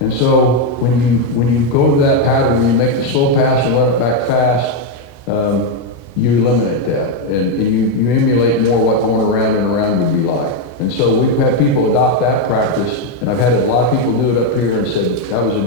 And so when you go to that pattern, when you make the slow pass and run it back fast, you eliminate that. And you emulate more what going around and around would be like. And so we've had people adopt that practice, and I've had a lot of people do it up here and said, that was a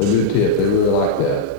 good tip. They really like that.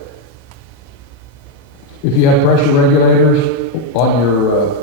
If you have pressure regulators on your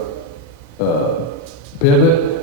pivot,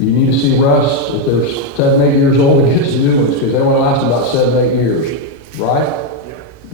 you need to see rust. If they're 7, 8 years old, get some new ones because they only last about 7, 8 years, right?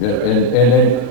Yeah.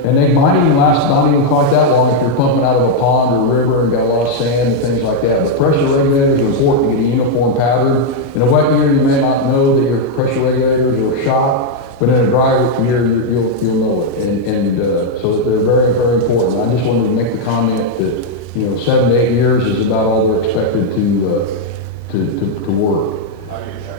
And they might even last not even quite that long if you're pumping out of a pond or river and got a lot of sand and things like that. But pressure regulators are important to get a uniform pattern. In a wet year, you may not know that your pressure regulators are shot, but in a dry year, you'll know it. And so they're very, very important. I just wanted to make the comment that 7 to 8 years is about all they're expected to work. How do you check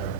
them?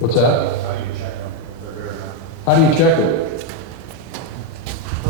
What's that? How do you check them? If they're good or not? How do you check it?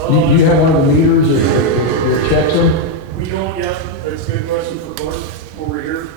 Do you have one of the meters that checks them? We don't yet, that's a good question for Clark over here.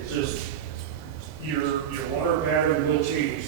It's just, your water pattern will change.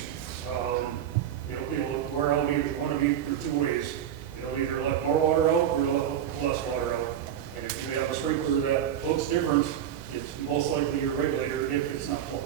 It'll wear out either one of either 2 ways. It'll either let more water out or let less water out. And if you have a sprinkler that looks different, it's most likely your regulator if it's not full.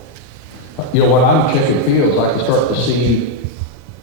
When I'm checking fields, I can start to see,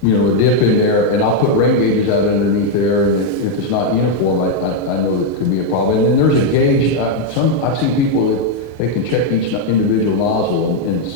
a dip in there, and I'll put rain gauges out underneath there, and if it's not uniform, I know that could be a problem. And then there's a gauge, I've seen people that they can check each individual nozzle, and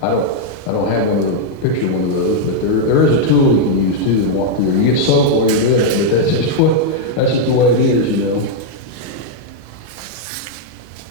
I don't have one of of those, but there is a tool you can use too to walk through. You get soaked while you're doing it, but that's just the way it is,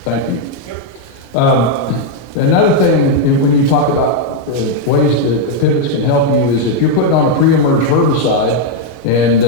Thank you. Another thing, when you talk about ways that pivots can help you, is if you're putting on a pre-emerge herbicide and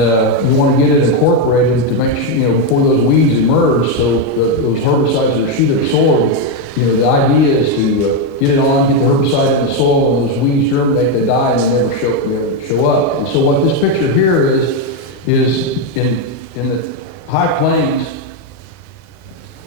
you want to get it incorporated to make sure, before those weeds emerge, so those herbicides are shoot absorbed, the idea is to get it on, get the herbicide in the soil, and those weeds germinate, they die, and they never show up. And so what this picture here is in the high plains,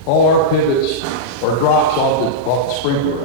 all our pivots are drops off the sprinkler.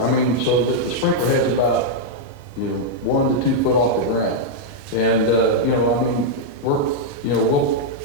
So the sprinkler head's about 1 to 2 foot off the ground. And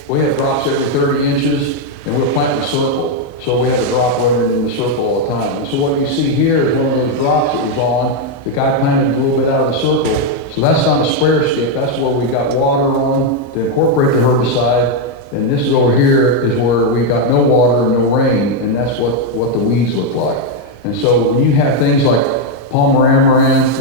we have drops every 30 inches, and we're planting a circle. So we have a drop running in the circle all the time. And so what you see here is one of those drops that was on. The guy planted a little bit out of the circle. So that's not a sprayer skip. That's where we got water on to incorporate the herbicide. And this is over here is where we got no water and no rain, and that's what the weeds look like. And so when you have things like Palmer amaranth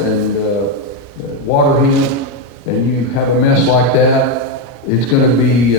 and water hemp, and you have a mess like that, it's going to be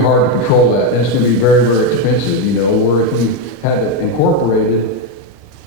hard to control that, and it's going to be very, very expensive. Where if you have it incorporated,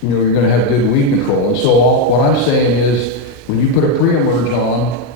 you're going to have good weed control. And so what I'm saying is, when you put a pre-emerge on,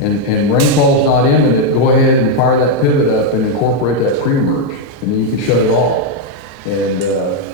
and rainfall's not imminent, go ahead and fire that pivot up and incorporate that pre-emerge, and then you can shut it off. And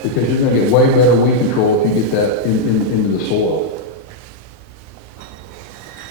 because you're going to get way better weed control if you get that into the soil.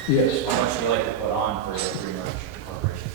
Yes. How much do you like to put on for your pre-merge incorporation?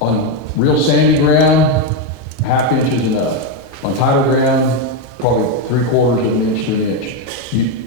On real sandy ground, 1/2 inch is enough. On tighter ground, probably 3/4 of an inch to an inch.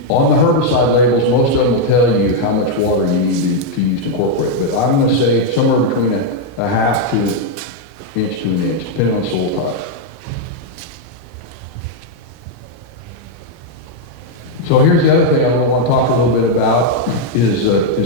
On the herbicide labels, most of them will tell you how much water you need to use to incorporate. But I'm going to say somewhere between a 1/2 inch to an inch, depending on soil type. So here's the other thing I want to talk a little bit about is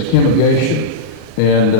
chemigation. And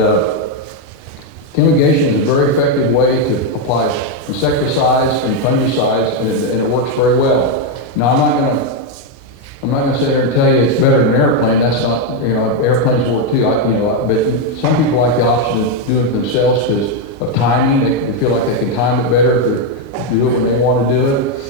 chemigation is a very effective way to apply insecticides and fungicides, and it works very well. Now I'm not going to sit here and tell you it's better than an airplane. That's not, airplanes work too. But some people like the option of doing it themselves because of timing. They feel like they can time it better to do it when they want to do it.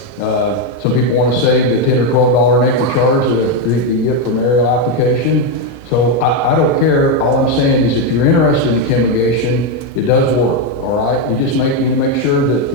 Some people want to save the $10 or $12 an acre charge that you get from aerial application. So I don't care. All I'm saying is if you're interested in chemigation, it does work. All right. You just need to make sure that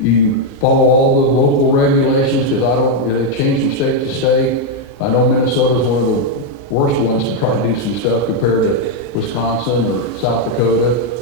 you follow all the local regulations, because they change from state to state. I know Minnesota's one of the worst ones to try to do some stuff compared to Wisconsin or South Dakota.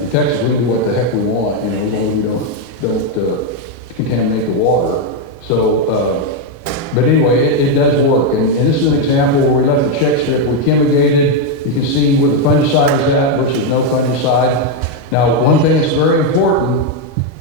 In Texas, we do what the heck we want, you know, as long as we don't contaminate the water. So, but anyway, it does work. And this is an example where we left the check strip, we chemigated. You can see where the fungicide is at versus no fungicide. Now, one thing that's very important,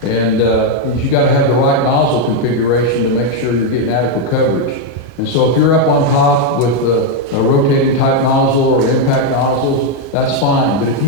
and is you got to have the right nozzle configuration to make sure you're getting adequate coverage. And so if you're up on top with a rotating type nozzle or impact nozzles, that's fine. But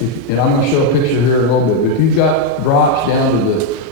and I'm going to show a picture here in a little bit, but if you've got drops down to the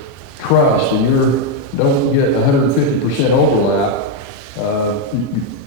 truss and you don't get 150% overlap,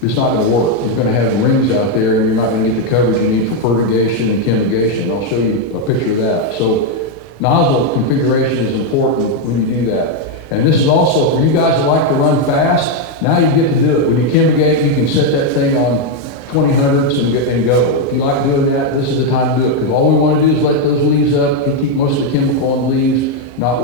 it's not going to work. You're going to have rings out there and you're not going to get the coverage you need for fertigation and chemigation. I'll show you a picture of that. So nozzle configuration is important when you do that. And this is also for you guys that like to run fast, now you get to do it. When you chemigate, you can set that thing on 20 hundredths and go. If you like doing that, this is the time to do it. Because all we want to do is let those leaves up, and keep most of the chemical on the leaves, not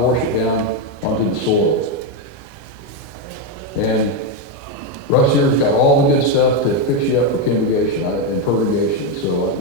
wash it down onto the soil. And Russ here's got all the good stuff to fix you up for chemigation and fertigation. So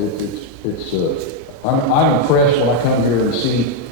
I'm impressed when I come here and see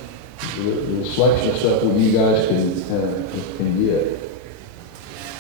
the selection of stuff that you guys can get.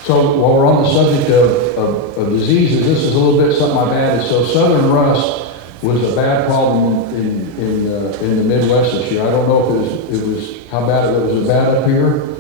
So while we're on the subject of diseases, this is a little bit something I've added. So southern rust was a bad problem in the Midwest this year. I don't know if it was how bad it was. Bad up here?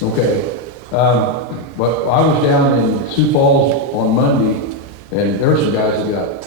Okay. But I was down in Sioux Falls on Monday, and there's some guys that got,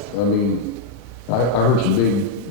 I heard some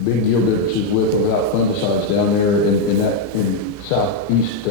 big yield differences with or without fungicides down there in southeast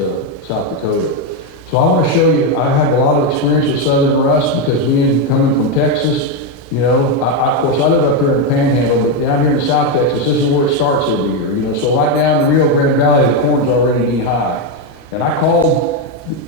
South Dakota. So I want to show you, I have a lot of experience with southern rust because coming from Texas, you know, of course I live up here in the Panhandle, but down here in South Texas, this is where it starts every year, you know. So right down the Rio Grande Valley, the corn's already knee high. And I called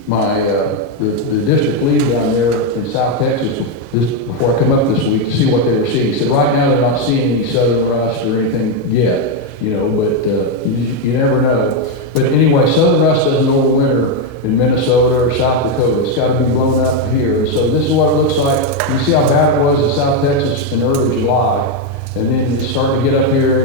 my the district lead down there in South Texas before I come up this week to see what they were seeing. He said right now they're not seeing any southern rust or anything yet, you know, but you never know. But anyway, southern rust doesn't overwinter in Minnesota or South Dakota. It's got to be blown up here. So this is what it looks like. You see how bad it was in South Texas in early July. And then it's starting to get up here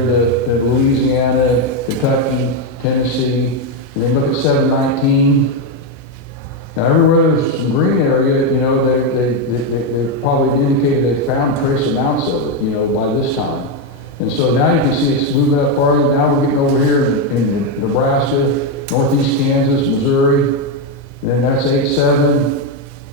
into Louisiana, Kentucky, Tennessee. And then look at 719. Now everywhere there's some green area, you know, they probably indicated they found trace amounts of it, you know, by this time. And so now you can see it's moving up farther. Now we're getting over here in Nebraska, northeast Kansas, Missouri. And then that's 8-7.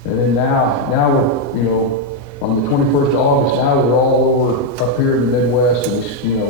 And then now we're, you know, on the 21st of August, now we're all over up here in the Midwest. And, you know,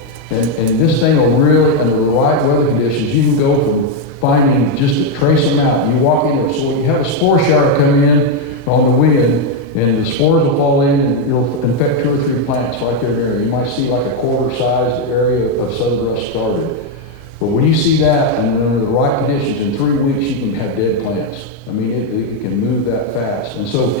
and this thing will really, under the right weather conditions, you can go from finding just a trace amount. You walk in there, so you have a spore shower come in on the wind, and the spores will fall in, and it'll infect 2 or 3 plants right there in the area. You might see like a quarter-sized area of southern rust started. But when you see that, and under the right conditions, in 3 weeks you can have dead plants. I mean, it can move that fast. And so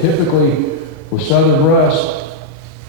typically with southern rust,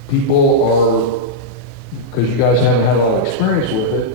people are, because you guys haven't had a lot of experience with it,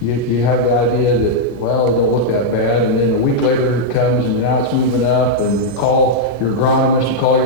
you have the idea that, well, it don't look that bad, and then a week later it comes and now it's moving up, and you call your agronomist, you call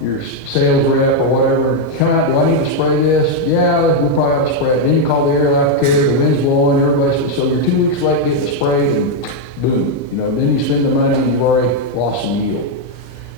your sales rep or whatever, come out, do I need to spray this? Yeah, we probably have to spray it. Then you call the aerial applicator, the wind's blowing, everybody's, so you're 2 weeks late getting it sprayed, and boom, you know, then you spend the money and you've already lost some yield.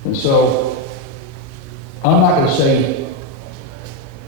And so, I'm not going to say,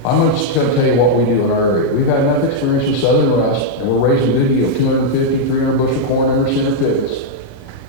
I'm just going to tell you what we do in our area. We've had enough experience with southern rust, and we're raising good yield, 250, 300 bushel corn under center pivots.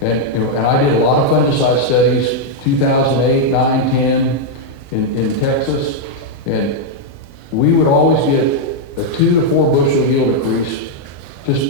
And, you know, and I did a lot of fungicide studies, 2008, 9, 10 in Texas, and we would always get a 2 to 4 bushel yield increase, just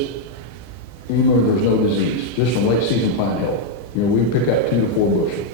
even when there's no disease, just from late season plant health. You know, we'd pick up 2 to 4 bushel.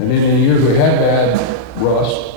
And then in the years we had bad rust,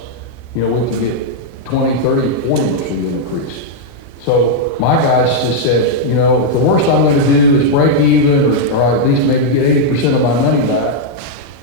you know, we could get 20, 30, 40 bushel yield increase. So my guys just said, you know, if the worst I'm going to do is break even, or at least maybe get 80% of my money back,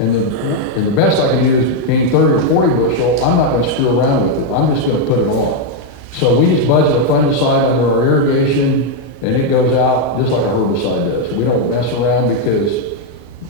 and the best I can do is gain 30 or 40 bushel, I'm not going to screw around with it. I'm just going to put it on. So we just budget a fungicide under our irrigation, and it goes out just like a herbicide does. We don't mess around because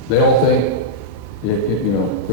they all think, you know,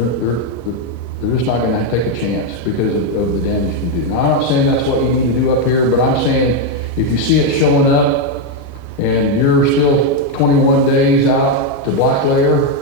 they're just not gonna take a chance because of the damage you can do. Now, I'm not saying that's what you need to do up here, but I'm saying if you see it showing up and you're still 21 days out to black layer,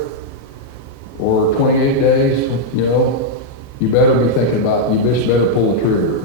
or 28 days, you know, you better be thinking about, you just better pull the trigger.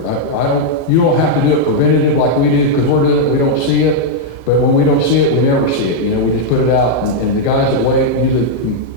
You don't have to do it preventative like we do, because we're doing it, we don't see it, but when we don't see it, we never see it, you know, we just put it out, and the guys that wait usually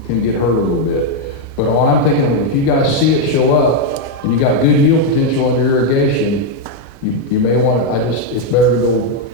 can get hurt a little bit. But all I'm thinking, if you guys see it show up, and you got good yield potential in your irrigation, you may want to, it's better to go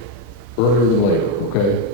earlier than later, okay?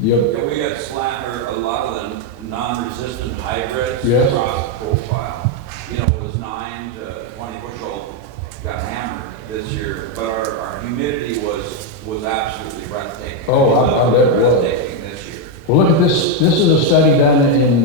Yep. Yeah, we got slammer, a lot of the non-resistant hybrids Yes. across the profile. You know, it was 9 to 20 bushel got hammered this year, but our humidity was absolutely breathtaking. Oh, I bet it was. Breathtaking this year. Well, look at this. This is a study done in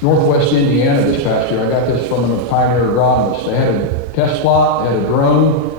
northwest Indiana this past year. I got this from a Pioneer agronomist. They had a test plot, they had a drone.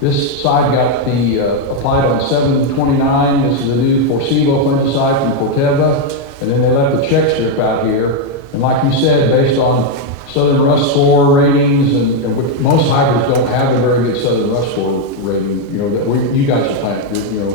This side got the applied on 7/29. This is a new Forcivo fungicide from Corteva. And then they left the check strip out here. And like you said, based on Southern Rust Score ratings, and which most hybrids don't have a very good Southern Rust Score rating, you know, that you guys are planting, you know.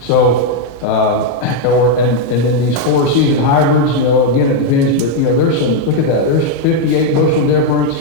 So, and then these 4 season hybrids, you know, again, it depends, but you know, there's some, look at that, there's 58 bushel difference,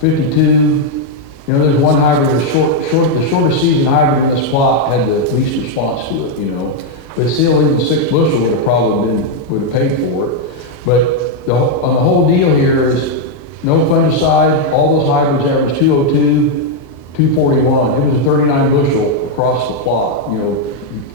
52. You know, there's one hybrid, the shortest season hybrid in this plot had the least response to it, you know. But still, even 6 bushel would have probably would have paid for it. But on the whole deal here is no fungicide, all those hybrids average 202, 241. It was a 39 bushel across the plot, you know,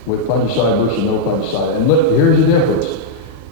with fungicide versus no fungicide. And look, here's the difference.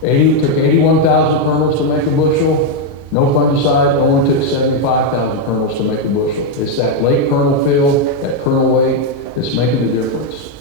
Took 81,000 kernels to make a bushel. No fungicide only took 75,000 kernels to make a bushel. It's that late kernel fill, that kernel weight, that's making the difference.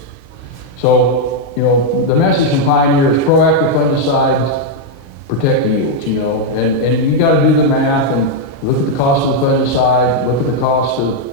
So, you know, the message from Pioneer is proactive fungicides protect yields, you know, and you got to do the math and look at the cost of the fungicide, look at the cost of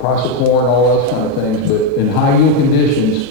price of corn, all those kind of things. But in high yield conditions,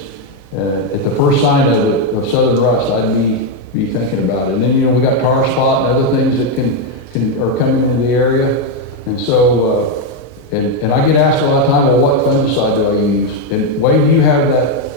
at the first sign of southern rust, I'd be thinking about it. And then, you know, we got tar spot and other things that are coming into the area. And so, and I get asked a lot of time, well, what fungicide do I use? And Wade, do you have that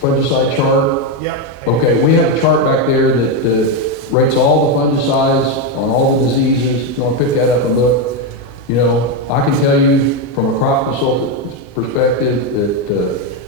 fungicide chart? Yep. Okay, we have a chart back there that rates all the fungicides on all the diseases. If you want to pick that up and look, you know, I can tell you from a crop consultant's perspective that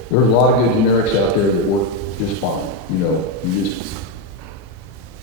there's a lot of good generics out there that work just fine. You know,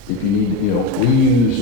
if you need, you know, we use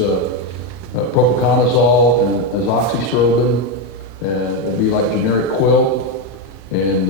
propiconazole and azoxystrobin, and it'd be like generic quilt, and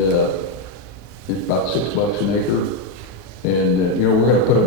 it's about $6 an acre. And you know, we're going to put a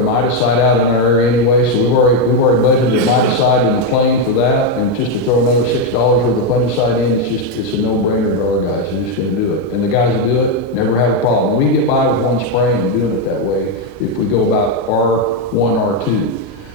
miticide out in our area anyway, so we've already budgeted a miticide in the plane for that, and just to throw another $6 worth of fungicide in, it's a no-brainer to our guys. They're just going to do it, and the guys that do it never have a problem. We get by with one spray and doing it that way if we go about R1, R2.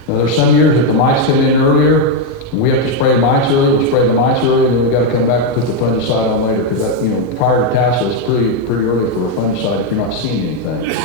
Now there's some years that the mites come in earlier, and we have to spray the mites early. We spray the mites early, and then we got to come back and put the fungicide on later, because that, you know, prior to tassel is pretty early for a fungicide if you're not seeing anything.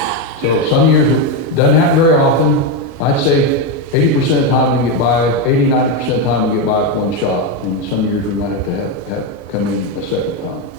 So some years it doesn't happen very often. I'd say 80% of the time we get by, 80-90% of the time we get by with one shot, and some years we might have to have come in a second time.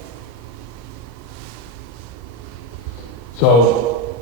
So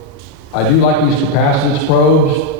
I do like these capacitance probes.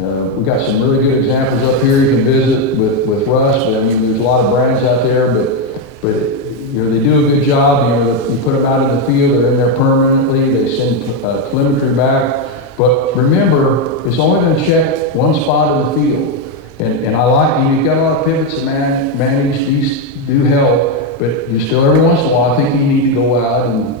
We've got some really good examples up here. You can visit with Rust, but I mean, there's a lot of brands out there, but you know, they do a good job. You know, you put them out in the field, they're in there permanently. They send telemetry back. But remember, it's only going to check one spot in the field. And I like, you've got a lot of pivots to manage. These do help, but you still, every once in a while, I think you need to go out and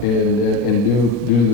do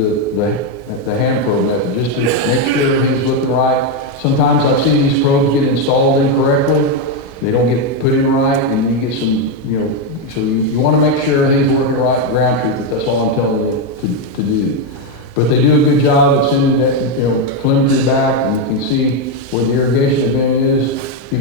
the hand probe method, just to make sure everything's looking right. Sometimes I've seen these probes get installed incorrectly. They don't get put in right, and you get some, you know, so you want to make sure everything's working right, ground truth, that's all I'm telling you to do. But they do a good job of sending that, you know, telemetry back, and you can see where the irrigation event is. You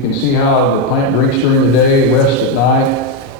can see how the plant drinks during the day, rests at night,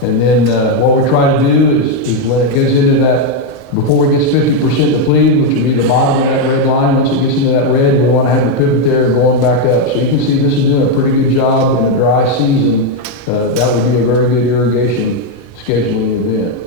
and then what we try to do is when it gets into that, before it gets 50% depleted, which would be the bottom of that red line, once it gets into that red, we want to have the pivot there going back up. So you can see this is doing a pretty good job in a dry season that would be a very good irrigation scheduling event.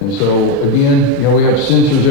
And so, again, we have sensors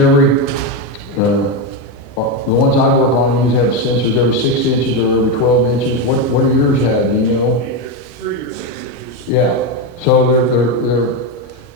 the ones I work on use have sensors every 6 inches or every 12 inches. What do yours have, do you know? Either 3 or 6 inches. Yeah, so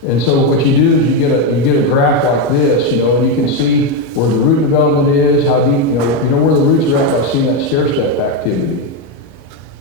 and so what you do is you get a graph like this, and you can see where the root development is, how deep, you know where the roots are at by seeing that stair step activity.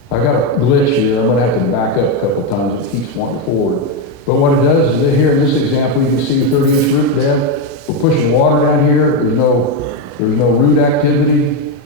I got a glitch here, I'm gonna have to back up a couple of times, it keeps wanting forward. But what it does is that here in this example, you can see the 30-inch root depth. We're pushing water down here, there's no root activity.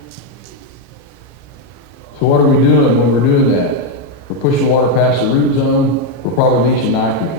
So what are we doing when we're doing that? We're pushing water past the root zone, we're probably leaching nitrogen.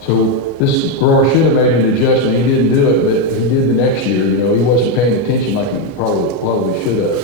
So this grower should have made an adjustment, he didn't do it, but he did the next year, he wasn't paying attention like he probably should have.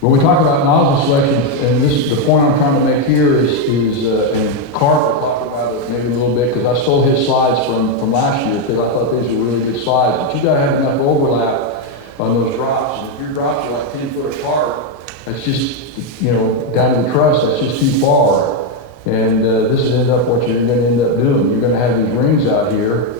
When we talk about nozzle selection, and this is the point I'm trying to make here and Clark will talk about it maybe a little bit, because I stole his slides from last year, because I thought these were really good slides, but you gotta have enough overlap on those drops, and if your drops are like 10 foot apart, that's just, down to the truss, that's just too far. And this is what you're going to end up doing. You're going to have these rings out here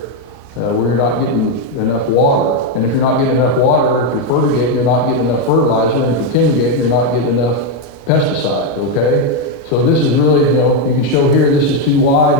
where you're not getting enough water. And if you're not getting enough water, if you're fertigating, you're not getting enough fertilizer. And if you're fumigating, you're not getting enough pesticide, okay? So this is really, you can show here this is too wide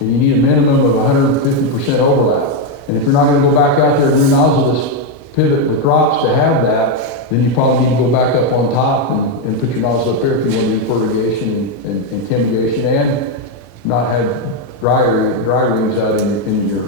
and you need a minimum of 150% overlap. And if you're not going to go back out there and re-nozzle this pivot with drops to have that, then you probably need to go back up on top and put your nozzle up there if you want to do fertigation and fumigation and not have dry rings out in your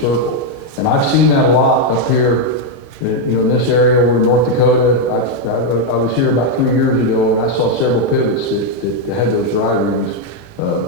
circle. And I've seen that a lot up here, in this area over in North Dakota. I was here about 3 years ago and I saw several pivots that had those dry rings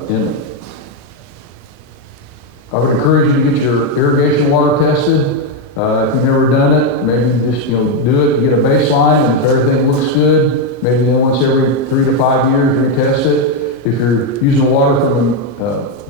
in them. I would encourage you to get your irrigation water tested. If you've never done it, maybe just do it, get a baseline, and if everything looks good, maybe then once every 3 to 5 years retest it. If you're using water from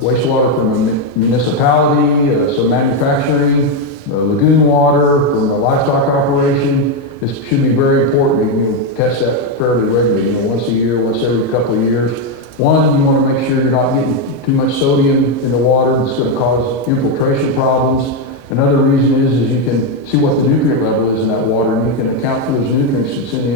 wastewater from a municipality, some manufacturing, lagoon water from a livestock operation, this should be very important. You test that fairly regularly, once a year, once every couple of years. One, you want to make sure you're not getting too much sodium in the water that's going to cause infiltration problems. Another reason is you can see what the nutrient level is in that water, and you can account for those nutrients that's in the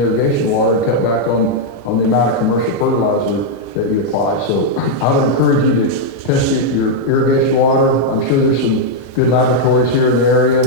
irrigation water and cut back on the amount of commercial fertilizer that you apply. So I would encourage you to test your irrigation water. I'm sure there's some good laboratories here in the area.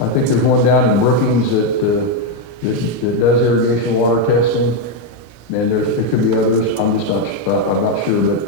I think there's one down in Brookings that does irrigation water testing, and there could be others. I'm not sure, but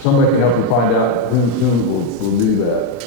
somebody can help you find out who will do that.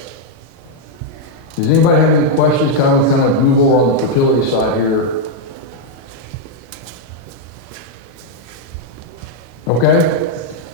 Does anybody have any questions? Kind of move over on the fertility side here. Okay?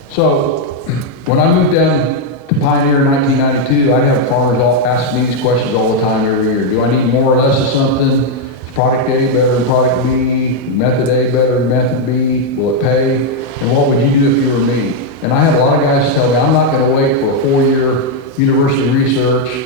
So, when I moved down to Pioneer in 1992, I'd have farmers all ask me these questions all the time every year. Do I need more or less of something? Is product A better than product B? Method A better than method B? Will it pay? And what would you do if you were me? And I had a lot of guys tell me, I'm not going to wait for a 4-year university research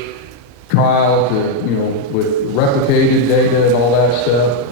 trial to, with replicated data and all that stuff.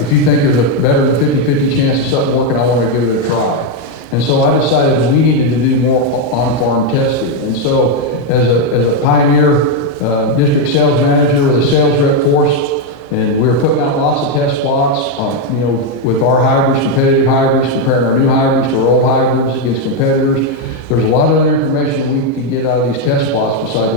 If you think there's a better than 50-50 chance of something working, I want to give it a try. And so I decided we needed to do more on-farm testing. And so as a Pioneer district sales manager with a sales rep force, and we were putting out lots of test plots on, with our hybrids, competitive hybrids, comparing our new hybrids to our old hybrids against competitors. There's a lot of other information we could get out of these test plots besides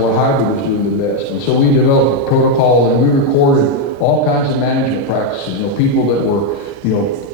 what hybrid was doing the best. And so we developed a protocol and we recorded all kinds of management practices. People that were,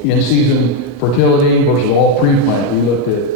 in-season fertility versus all pre-plant. We looked at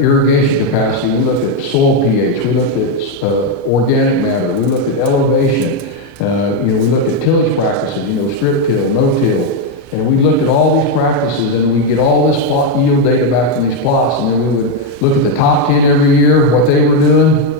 irrigation capacity. We looked at soil pH. We looked at organic matter. We looked at elevation. We looked at tillage practices, strip till, no-till. And we looked at all these practices and we get all this plot yield data back from these plots, and then we would look at the top 10 every year, what they were doing,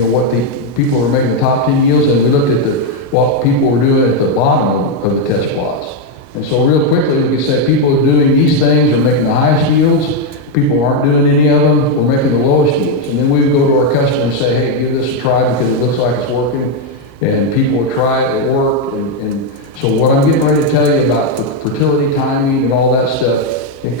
what the people were making the top 10 yields, and we looked at what people were doing at the bottom of the test plots. And so real quickly we could say people who are doing these things are making the highest yields, people who aren't doing any of them were making the lowest yields. And then we would go to our customer and say, hey, give this a try because it looks like it's working, and people would try it, it worked, and so what I'm getting ready to tell you about fertility timing and all that stuff, it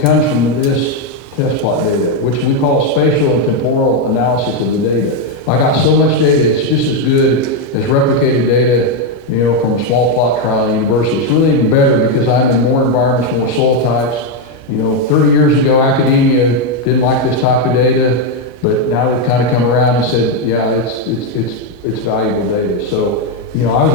comes from this test plot data, which we call spatial and temporal analysis of the data. I got so much data, it's just as good as replicated data, you know, from a small plot trial university. It's really even better because I'm in more environments, more soil types. You know, 30 years ago, academia didn't like this type of data, but now they've kind of come around and said, yeah, it's valuable data. So, you know, I was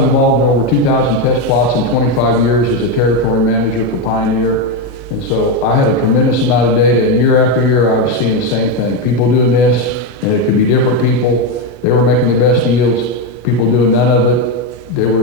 involved in over 2,000 test plots in 25 years as a territory manager for Pioneer. And so I had a tremendous amount of data, and year after year I was seeing the same thing. People doing this, and it could be different people. They were making the best yields. People doing none of it, they were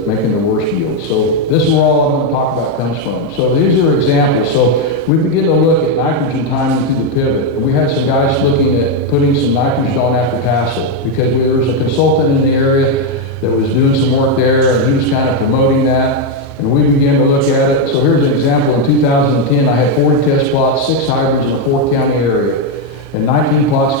making the worst yields. So this is where all I'm going to talk about comes from. So these are examples. So we begin to look at nitrogen timing through the pivot. And we had some guys looking at putting some nitrogen on after tassel because there was a consultant in the area that was doing some work there, and he was kind of promoting that. And we began to look at it. So here's an example. In 2010, I had 40 test plots, 6 hybrids in a 4-county area. And 19 plots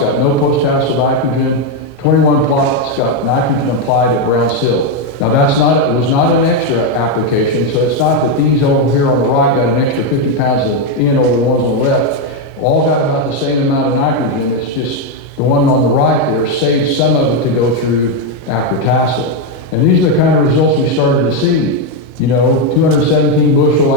got no post-tassel nitrogen. 21 plots got nitrogen applied at brown sill. Now it was not an extra application, so it's not that these over here on the right got an extra 50 pounds in over the ones on the left. All got about the same amount of nitrogen. It's just the one on the right there saved some of it to go through after tassel. And these are the kind of results we started to see. You know, 217 bushel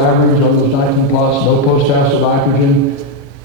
average on those 19 plots, no post-tassel nitrogen.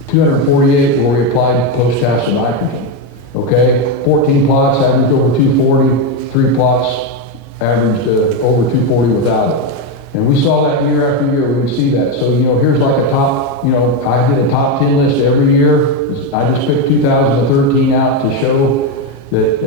248 where we applied post-tassel nitrogen. Okay, 14 plots averaged over 240, 3 plots averaged over 240 without it. And we saw that year after year, we would see that. So, you know, here's like a top, you know, I did a top 10 list every year. I just picked 2013 out to show that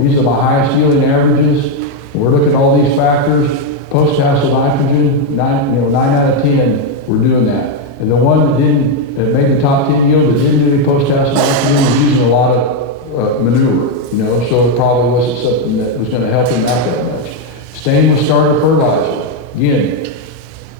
these are my highest yielding averages. We're looking at all these factors. Post-tassel nitrogen, 9 out of 10, we're doing that. And the one that made the top 10 yield that didn't do any post-tassel nitrogen was using a lot of manure, you know, so it probably wasn't something that was going to help him out that much. Staying with starter fertilizer, again,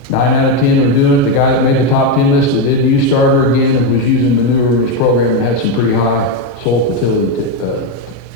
9 out of 10 were doing it. The guy that made the top 10 list that didn't use starter, again, was using manure in his program and had some pretty high soil fertility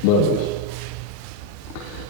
levels.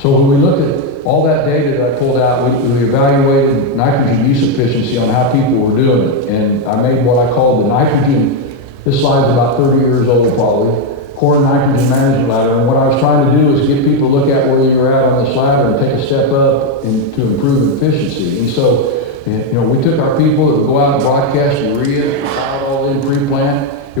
So when we looked at all that data that I pulled out, we evaluated nitrogen use efficiency on how people were doing it. And I made what I call the nitrogen, this slide's about 30 years old probably, corn nitrogen management ladder. And what I was trying to do is get people to look at where you're at on this ladder and take a step up to improve efficiency. And so, you know, we took our people that would go out and broadcast urea, compile it all in pre-plant. It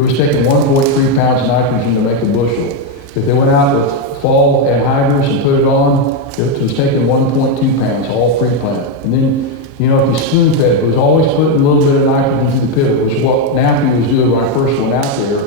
was taking 1.3 pounds of nitrogen to make a bushel. If they went out with fall anhydrous and put it on, it was taking 1.2 pounds, all pre-plant. And then, you know, if you spoon fed it, was always putting a little bit of nitrogen through the pivot, which is what NAFI was doing when I first went out there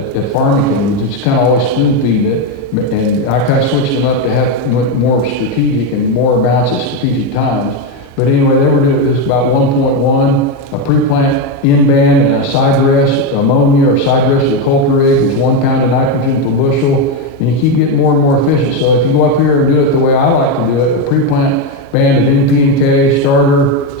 at Farmington, was just kind of always spoon feeding it. And I kind of switched them up to have more strategic and more amounts at strategic times. But anyway, they were doing this about 1.1, a pre-plant in-band and a side dress, ammonia or side dress of the culture rig was 1 pound of nitrogen per bushel. And you keep getting more and more efficient. So if you go up here and do it the way I like to do it, a pre-plant band of NP&K, starter,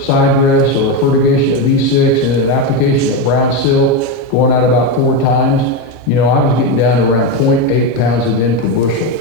side dress, or a fertigation of E6, and an application of brown silt, going out about 4 times, you know, I was getting down to around 0.8 pounds of N per bushel.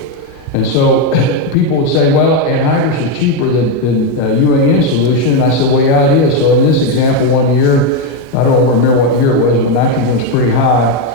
And so people would say, well, anhydrous is cheaper than UAN solution. And I said, well, yeah, it is. So in this example, one year, I don't remember what year it was, but nitrogen was pretty high.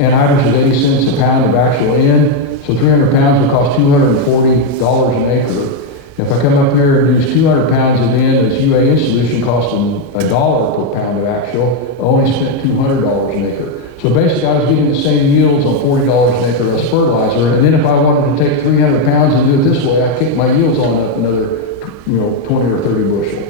Anhydrous is 80 cents a pound of actual N, so 300 pounds would cost $240 an acre. If I come up here and use 200 pounds of N, this UAN solution costing $1 per pound of actual, I only spent $200 an acre. So basically I was getting the same yields on $40 an acre as fertilizer, and then if I wanted to take 300 pounds and do it this way, I kicked my yields on up another, 20 or 30 bushel.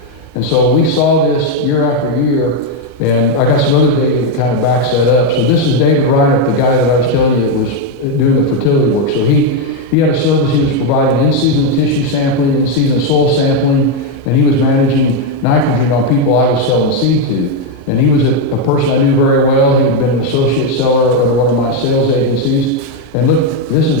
And so we saw this year after year. And I got some other data that kind of backs that up. So this is David Reiner, the guy that I was telling you that was doing the fertility work. So he had a service. He was providing in-season tissue sampling, in-season soil sampling, and he was managing nitrogen on people I was selling seed to. And he was a person I knew very well. He had been an associate seller at one of my sales agencies. And look, this is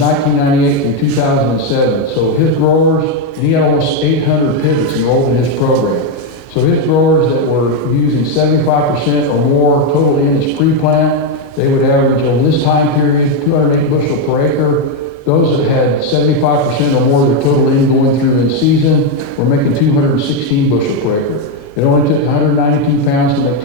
1998 through 2007. So his growers, he had almost 800 pivots enrolled in his program. So his growers that were using 75% or more total in as pre-plant, they would average over this time period 208 bushel per acre. Those that had 75% or more of their total in going through in season were making 216 bushel per acre. It only took 192 pounds to make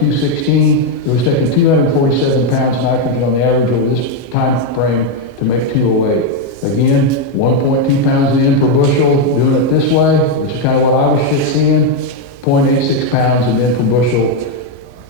216. It was taking 247 pounds of nitrogen on the average over this time frame to make 208. Again, 1.2 pounds in per bushel, doing it this way, which is kind of what I was just seeing, 0.86 pounds in per bushel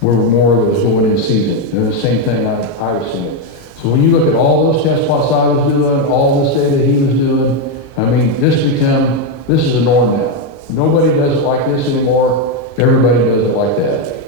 were more that was going in season. And the same thing I was seeing. So when you look at all those test plots I was doing, all this data he was doing, I mean, this is a norm now. Nobody does it like this anymore. Everybody does it like that.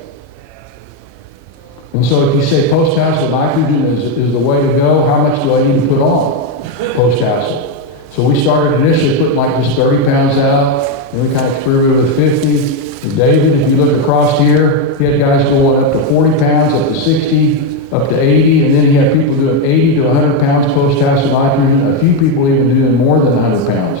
And so if you say post-tassel nitrogen is the way to go, how much do I need to put on post-tassel? So we started initially putting like just 30 pounds out, and we kind of threw it with 50. And David, if you look across here, he had guys going up to 40 pounds, up to 60, up to 80, and then he had people doing 80 to 100 pounds post-tassel nitrogen, a few people even doing more than 100 pounds.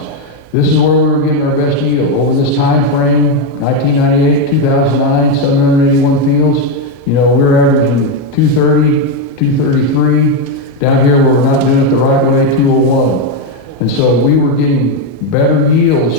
This is where we were getting our best yield. Over this time frame, 1998, 2009, 781 fields, you know, we're averaging 230, 233. Down here where we're not doing it the right way, 201. And so we were getting better yields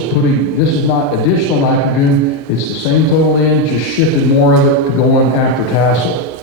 this is not additional nitrogen, it's the same total in, just shifted more of it to going after tassel.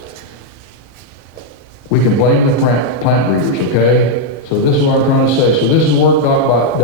We can blame the plant breeders, okay? So this is what I'm trying to say. So this is work done by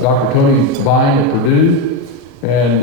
Dr. Tony Vine at Purdue, and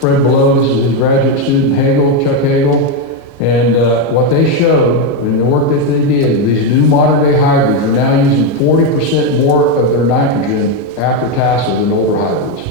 Fred Below, this is his graduate student, Chuck Hagel. And what they showed in the work that they did, these new modern day hybrids are now using 40% more of their nitrogen after tassel than older hybrids.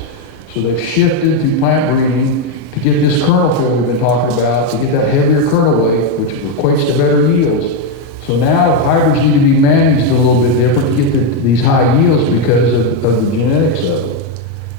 So they've shifted to plant breeding to get this kernel field we've been talking about, to get that heavier kernel weight, which equates to better yields. So now hybrids need to be managed a little bit different to get these high yields because of the genetics of them.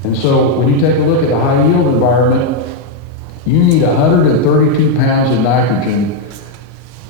And so when you take a look at a high yield environment, you need 132 pounds of nitrogen,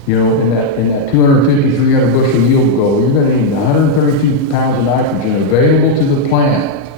you know, in that 250, 300 bushel yield goal. You're going to need 132 pounds of nitrogen available to the plant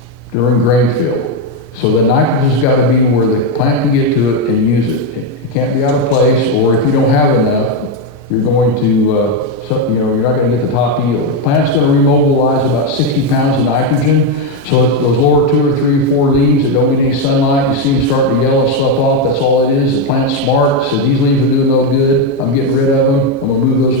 during grain fill. So the nitrogen's got to be where the plant can get to it and use it. It can't be out of place, or if you don't have enough, you're going to, you're not going to get the top yield. The plant's going to remobilize about 60 pounds of nitrogen. So those lower 2 or 3 or 4 leaves that don't get any sunlight, you see them starting to yellow stuff off, that's all it is. The plant's smart, so these leaves are doing no good, I'm getting rid of them, I'm going to move those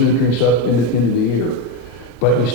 nutrients up into the air. But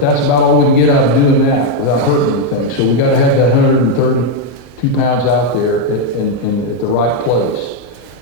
that's about all we can get out of doing that without hurting anything. So we got to have that 132 pounds out there at the right place.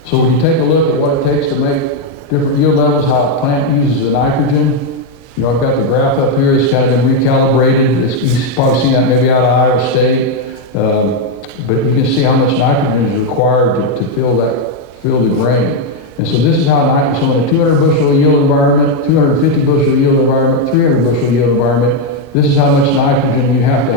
So when you take a look at what it takes to make different yield levels, how a plant uses the nitrogen, you know, I've got the graph up here. It's kind of been recalibrated. You've probably seen that maybe out of Iowa State. But you can see how much nitrogen is required to fill the grain. And so this is how nitrogen, so in a 200 bushel yield environment, 250 bushel yield environment, 300 bushel yield environment, this is how much nitrogen you have to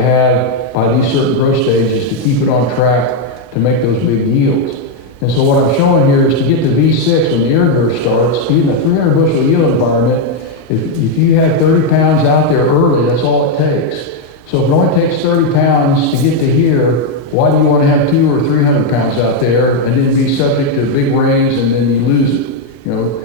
have by these certain growth stages to keep it on track to make those big yields. And so what I'm showing here is to get to V6 when the ear growth starts, even a 300 bushel yield environment, if you had 30 pounds out there early, that's all it takes. So if it only takes 30 pounds to get to here, why do you want to have 200 or 300 pounds out there and then be subject to big rains and then you lose it? You know.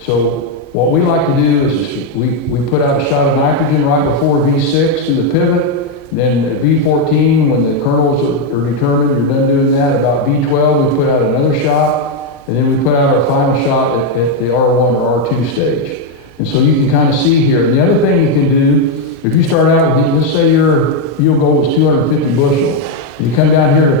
So what we like to do is we put out a shot of nitrogen right before V6 to the pivot. Then at V14, when the kernels are determined, you're done doing that. About V12, we put out another shot, and then we put out our final shot at the R1 or R2 stage. And so you can kind of see here. And the other thing you can do, if you start out with, let's say your yield goal was 250 bushel, and you come down here to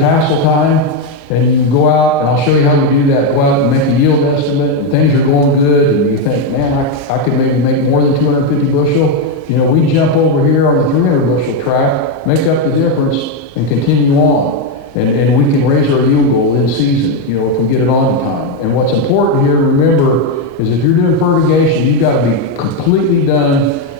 tassel time, and you go out, and I'll show you how we do that. Go out and make a yield estimate, and things are going good, and you think, man, I could maybe make more than 250 bushel. You know, we jump over here on the 300 bushel track, make up the difference, and continue on. And we can raise our yield goal in season, you know, if we get it on in time. And what's important here, remember, is if you're doing fertigation, you've got to be completely done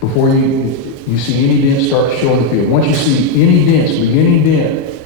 before you see any dent start to show in the field. Once you see any dents, beginning dent,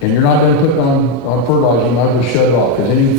and you're not done putting on fertilizer, you might as well shut it off, because any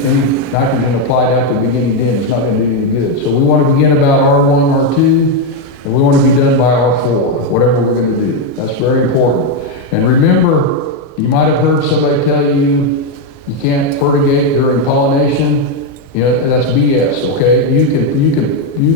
nitrogen applied after the beginning dent is not going to do any good. So we want to begin about R1, R2, and we want to be done by R4, whatever we're going to do. That's very important. And remember, you might have heard somebody tell you can't fertigate during pollination. You know, that's BS, okay? You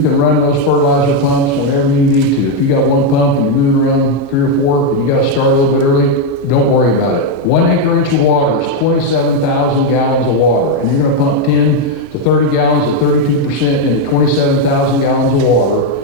can run those fertilizer pumps whenever you need to. If you got one pump and you're moving around 3 or 4, and you gotta start a little bit early, don't worry about it. 1 acre inch of water is 27,000 gallons of water, and you're gonna pump 10 to 30 gallons at 32% into 27,000 gallons of water.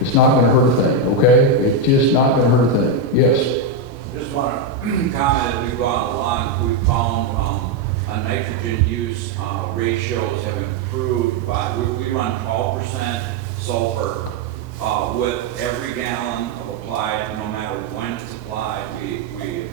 It's not gonna hurt a thing, okay? It's just not gonna hurt a thing. Yes? Just want to comment, as we've gone along, we've found nitrogen use ratios have improved by, we run 12% sulfur with every gallon of applied, no matter when it's applied, we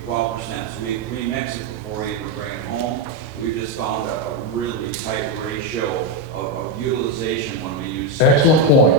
12%. So we mix it before we even bring it home. We just found a really tight ratio of utilization when we use. Excellent point.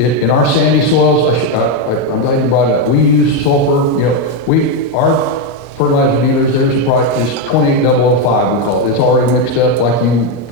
In our sandy soils, I'm glad you brought it up. We use sulfur, you know, our fertilizer dealers, there's a product, it's 28005 we call it. It's already mixed up like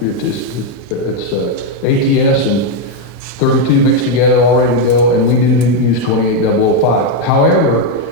it's ATS and 32 mixed together, all ready to go, and we do use 28005. However,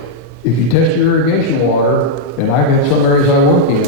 if you test your irrigation water, and I've had some areas I work in,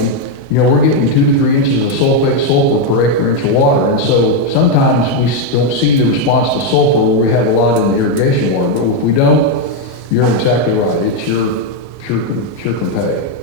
you know, we're getting 2 to 3 inches of sulfate sulfur per acre inch of water. And so sometimes we don't see the response to sulfur where we have a lot in the irrigation water. But if we don't, you're exactly right. It's sure can pay.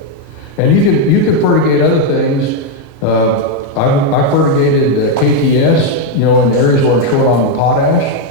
And you can fertigate other things. I fertigated KTS, you know, in areas where I'm short on potash.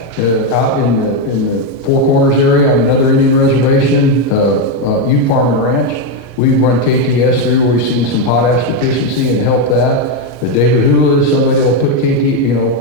Out in the Four Corners area on another Indian reservation, Ute Farm and Ranch. We've run KTS through where we've seen some potash deficiency and helped that. David Hula is somebody that'll put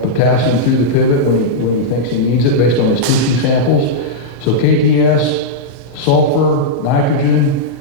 potassium through the pivot when he thinks he needs it based on his tissue samples. So KTS, sulfur, nitrogen,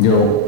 you know,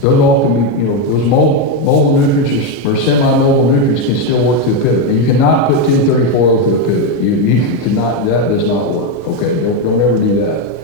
those all can be, you know, those mobile nutrients or semi-mobile nutrients can still work through the pivot. And you cannot put 1034 through a pivot. You cannot, that does not work. Okay, don't ever do that.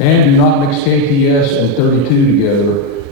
And do not mix KTS and 32 together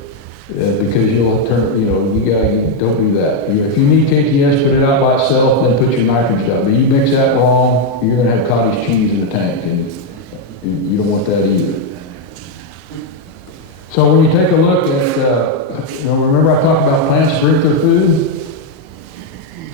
because you'll turn, you know, don't do that. If you need KTS, put it out by itself, then put your nitrogen out. But you mix that wrong, you're going to have cottage cheese in the tank, and you don't want that either. So when you take a look at, you know, remember I talked about plants drink their food?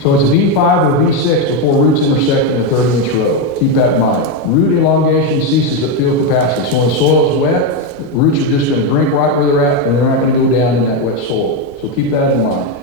So it's a V5 or V6 before roots intersect in a 30-inch row. Keep that in mind. Root elongation ceases at field capacity. So when the soil is wet, the roots are just going to drink right where they're at, and they're not going to go down in that wet soil. So keep that in mind.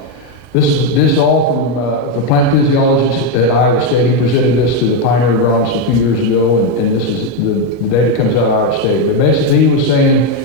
This is all from the plant physiologist at Iowa State. He presented this to the Pioneer Agronomists a few years ago, and this is the data comes out of Iowa State. But basically he was saying,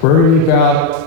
for every leaf out,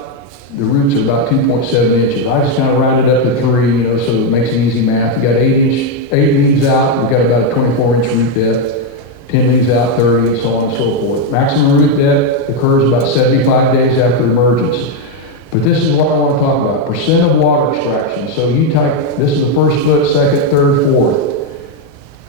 the roots are about 2.7 inches. I just kind of rounded up to 3, you know, so it makes it easy math. You got 8 leaves out, we've got about a 24-inch root depth, 10 leaves out, 30, and so on and so forth. Maximum root depth occurs about 75 days after emergence. But this is what I want to talk about, percent of water extraction. So you type, this is the first foot, second, third, fourth.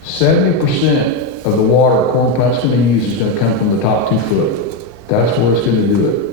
70% of the water a corn plant's going to use is going to come from the top 2 foot. That's where it's going to do it.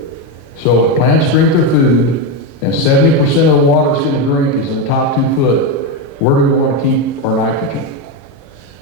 So if plants drink their food, and 70% of the water it's going to drink is in the top 2 foot, where do we want to keep our nitrogen?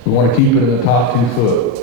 We want to keep it in the top 2 foot.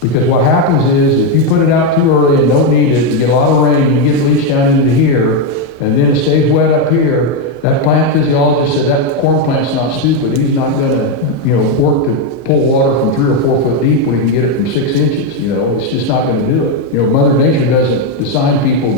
Because what happens is, if you put it out too early and don't need it, you get a lot of rain, you get it leached down into here, and then it stays wet up here, that plant physiologist said that corn plant's not stupid. He's not going to, you know, work to pull water from 3 or 4 foot deep when he can get it from 6 inches. You know, it's just not going to do it. You know, Mother Nature doesn't design people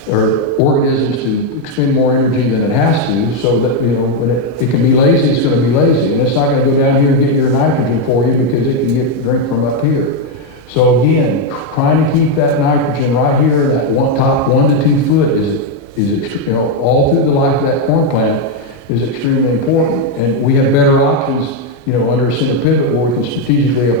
or organisms to expend more energy than it has to, so that, you know, when it can be lazy, it's going to be lazy. And it's not going to go down here and get your nitrogen for you because it can get drink from up here. So again, trying to keep that nitrogen right here in that top 1 to 2 foot is you know, all through the life of that corn plant is extremely important. And we have better options, you know, under a center pivot where we can strategically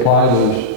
apply those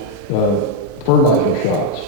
fertilizer shots.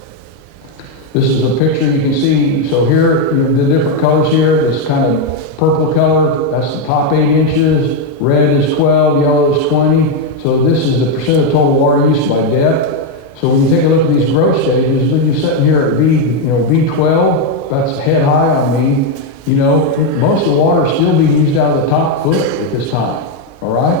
This is a picture you can see. So here, you know, the different colors here, this kind of purple color, that's the top 8 inches. Red is 12, yellow is 20. So this is the percent of total water use by depth. So when you take a look at these growth stages, when you're sitting here at V12, that's head high on me. You know, most of the water is still being used out of the top foot at this time. All right?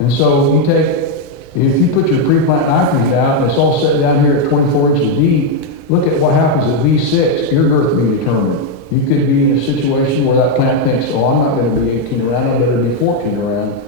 And so if you put your pre-plant nitrogen out and it's all set down here at 24 inches deep, look at what happens at V6, your girth being determined. you could be in a situation where that plant thinks, oh, I'm not gonna be 18 around, I better be 14 around.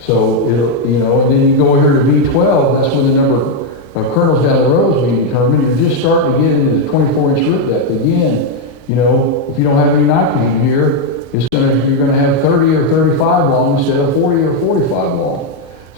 So it'll, you know, and then you go here to B12, that's when the number of kernels down the road is being determined. You're just starting to get into the 24-inch root depth again. You know, if you don't have any nitrogen here, you're gonna have 30 or 35 long instead of 40 or 45 long.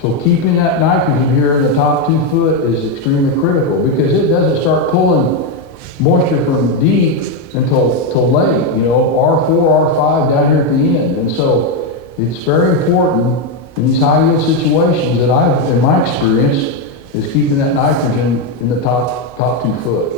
So keeping that nitrogen here in the top 2 foot is extremely critical because it doesn't start pulling moisture from deep until late, you know, R4, R5 down here at the end. And so it's very important in these high yield situations that I've, in my experience, is keeping that nitrogen in the top 2 foot.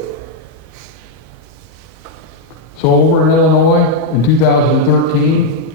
So over in Illinois in 2013,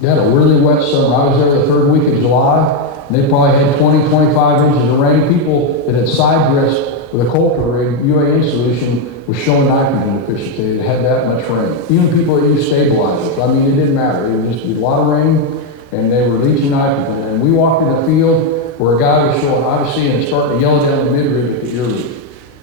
they had a really wet summer. I was there the 3rd week of July, and they probably had 20, 25 inches of rain. People that had side dressed with a Coulter rig, UAN solution, was showing nitrogen deficiency. It had that much rain. Even people that used stabilizers. I mean, it didn't matter. It was just a lot of rain, and they were leaching nitrogen. And we walked in the field where a guy was showing, I was seeing it starting to yellow down the mid-rib at the ear root.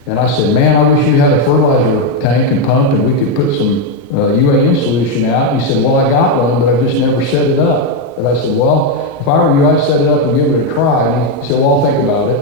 And I said, man, I wish you had a fertilizer tank and pump and we could put some UAN solution out. And he said, well, I got one, but I just never set it up. And I said, well, if I were you, I'd set it up and give it a try. And he said, well, I'll think about it.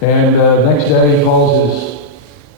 And next day he calls his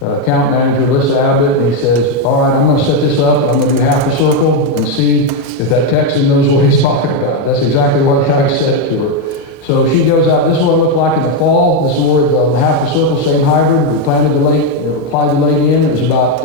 account manager, Alyssa Abbott, and he says, all right, I'm going to set this up. I'm going to do half a circle and see if that Texan knows what he's talking about. That's exactly what I said to her. So she goes out, this is what it looked like in the fall. This is where the half a circle, same hybrid. We planted the late, applied the late in. It was about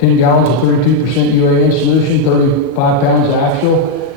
10 gallons of 32% UAN solution, 35 pounds actual,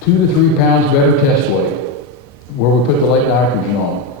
2 to 3 pounds better test weight, where we put the late nitrogen on.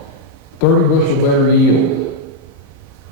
30 bushel better yield.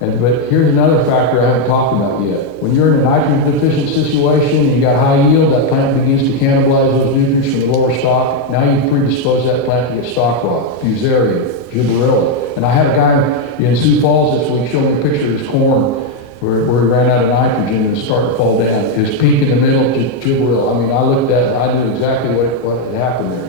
But here's another factor I haven't talked about yet. When you're in a nitrogen deficient situation and you got high yield, that plant begins to cannibalize those nutrients from the lower stalk. Now you predispose that plant to get stalk rot, Fusarium, Gibberella. And I had a guy in Sioux Falls this week show me a picture of his corn where he ran out of nitrogen and was starting to fall down. It was pink in the middle, Gibberella. I mean, I looked at it, I knew exactly what had happened there.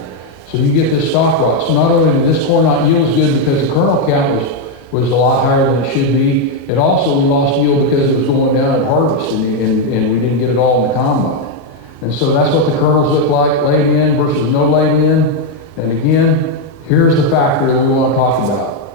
So you get this stalk rot. So not only did this corn not yield as good because the kernel count was a lot higher than it should be. It also, we lost yield because it was going down at harvest and we didn't get it all in the combine. And so that's what the kernels look like, laid in versus no laid in. And again, here's the factor that we want to talk about.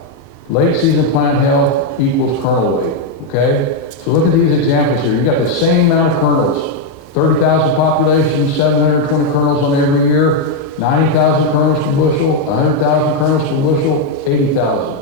Late season plant health equals kernel weight, okay? So look at these examples here. You've got the same amount of kernels, 30,000 population, 720 kernels on every year, 90,000 kernels per bushel, 100,000 kernels per bushel, 80,000.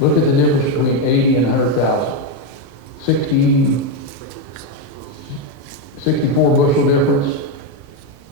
Look at the difference between 80 and 100,000. 64 bushel difference,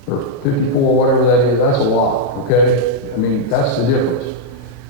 or 54, whatever that is, that's a lot, okay? I mean, that's the difference.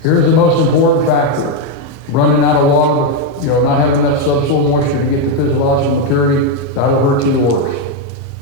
Here's the most important factor. Running out of water, not having enough subsoil moisture to get the physiological maturity, that'll hurt you the worst.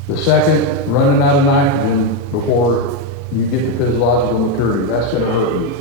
The second, running out of nitrogen before you get the physiological maturity, that's gonna hurt you.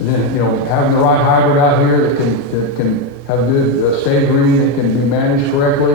And then, having the right hybrid out here that can have good stay green, that can be managed correctly.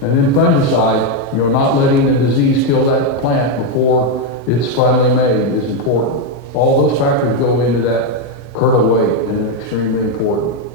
And then fungicide, not letting the disease kill that plant before it's finally made is important. All those factors go into that kernel weight and they're extremely important.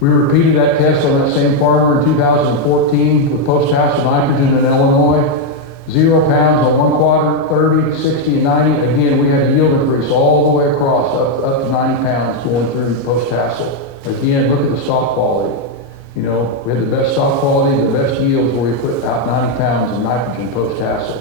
We repeated that test on that same farmer in 2014 with post-hassle nitrogen in Illinois. 0 pounds on one quadrant, 30, 60, and 90. Again, we had a yield increase all the way across, up to 90 pounds going through post-hassle. Again, look at the stalk quality. We had the best stalk quality, the best yields where we put out 90 pounds of nitrogen post-hassle.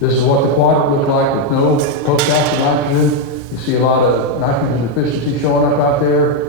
This is what the quadrant looked like with no post-hassle nitrogen. You see a lot of nitrogen deficiency showing up out there.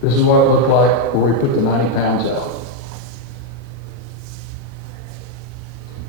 This is what it looked like where we put the 90 pounds out.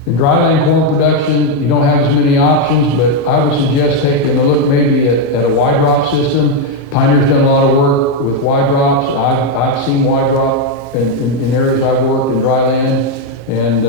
In dryland corn production, you don't have as many options, but I would suggest taking a look maybe at a Y drop system. Pioneer's done a lot of work with Y drops. I've seen Y drop in areas I've worked in dryland, and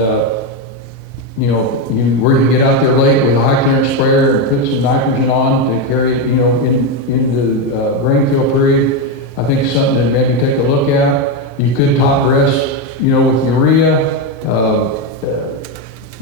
where you can get out there late with a high clearance sprayer and put some nitrogen on to carry it, into the grain fill period. I think it's something to maybe take a look at. You could top dress, with urea.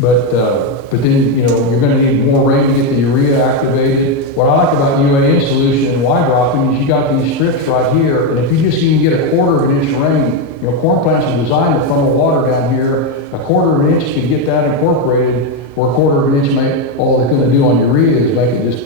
But but then, you know, you're gonna need more rain to get the urea activated. What I like about UAN solution and Y dropping is you got these strips right here, and if you just even get a quarter of an inch of rain, you know, corn plants are designed to funnel water down here. A quarter of an inch can get that incorporated, or a quarter of an inch make, all it's gonna do on urea is make it just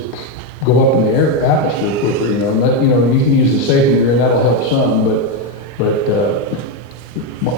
go up in the air atmosphere quicker, you know, and that, you know, you can use the safety and that'll help some, but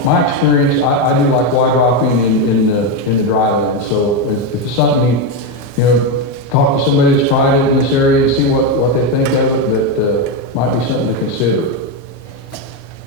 my experience, I do like Y dropping in the dry land, so if it's something, you know, talk to somebody that's tried it in this area and see what they think of it, but might be something to consider.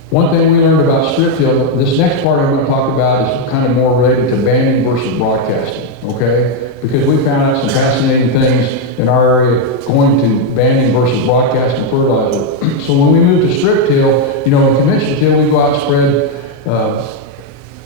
One thing we learned about strip till, this next part I'm going to talk about is kind of more related to banding versus broadcasting, okay? Because we found out some fascinating things in our area going to banding versus broadcasting fertilizer. So when we moved to strip till, you know, in conventional till, we go out and spread,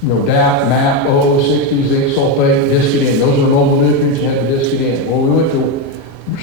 you know, DAP, MAP, O60, zinc sulfate, disc it in. Those are mobile nutrients, you have to disc it in. Well, we went to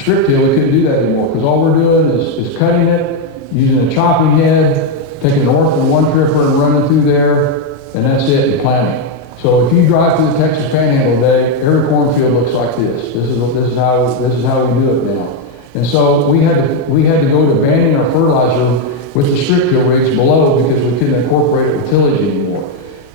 strip till, we couldn't do that anymore because all we're doing is cutting it, using a chopping head, taking an orphan one tripper and running through there, and that's it, and planting. So if you drive through the Texas Panhandle today, every cornfield looks like this. This is how we do it now. And so we had to go to banding our fertilizer with the strip till rigs below because we couldn't incorporate it with tillage anymore.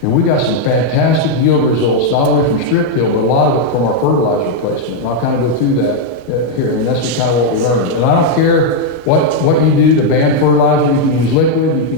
And we got some fantastic yield results, not only from strip till, but a lot of it from our fertilizer placement. And I'll kind of go through that here, and that's just kind of what we learned. And I don't care what you do to ban fertilizer. You can use liquid,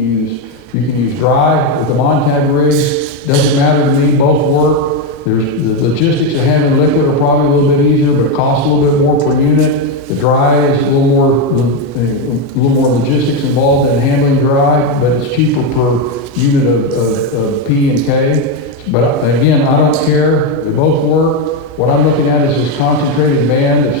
you can use dry with the Montag rigs. Doesn't matter to me, both work. There's the logistics of handling liquid are probably a little bit easier, but it costs a little bit more per unit. The dry is a little more logistics involved in handling dry, but it's cheaper per unit of P and K. But again, I don't care. They both work. What I'm looking at is this concentrated band of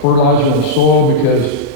fertilizer in the soil because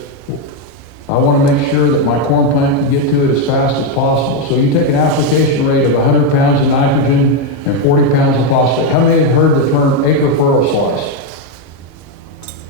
I want to make sure that my corn plant can get to it as fast as possible. So you take an application rate of 100 pounds of nitrogen and 40 pounds of phosphate. How many have heard the term acre furrow slice?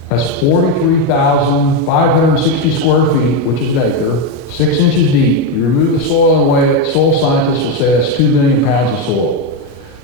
That's 43,560 square feet, which is an acre, 6 inches deep. You remove the soil and weigh it, soil scientists will say that's 2 million pounds of soil.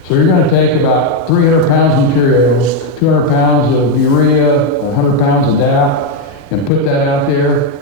So you're going to take about 300 pounds of material, 200 pounds of urea, 100 pounds of DAP, and put that out there.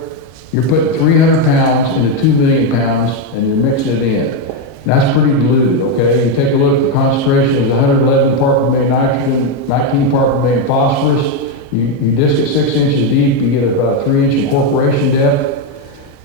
You're putting 300 pounds into 2 million pounds, and you're mixing it in. And that's pretty diluted, okay? You take a look at the concentration of 111 part per million nitrogen, 19 part per million phosphorus. You disc it 6 inches deep, you get about a 3-inch incorporation depth.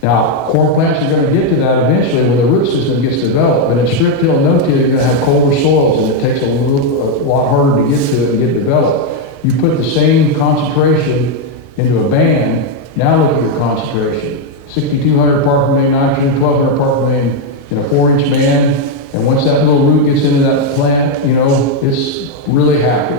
Now, corn plants are going to get to that eventually when the root system gets developed. But in strip till and no-till, you're going to have colder soils, and it takes a lot harder to get to it and get developed. You put the same concentration into a band. Now look at your concentration. 6,200 part per million nitrogen, 1,200 part per million in a 4-inch band. And once that little root gets into that plant, you know, it's really happy,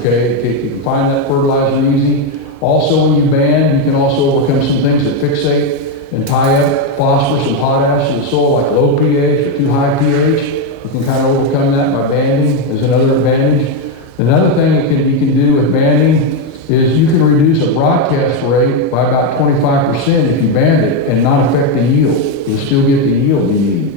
okay? You can find that fertilizer easy. Also, when you band, you can also overcome some things that fixate and tie up phosphorus and potash to the soil, like low pH or too high pH. You can kind of overcome that by banding as another advantage. Another thing that you can do with banding is you can reduce a broadcast rate by about 25% if you band it and not affect the yield. You'll still get the yield you need.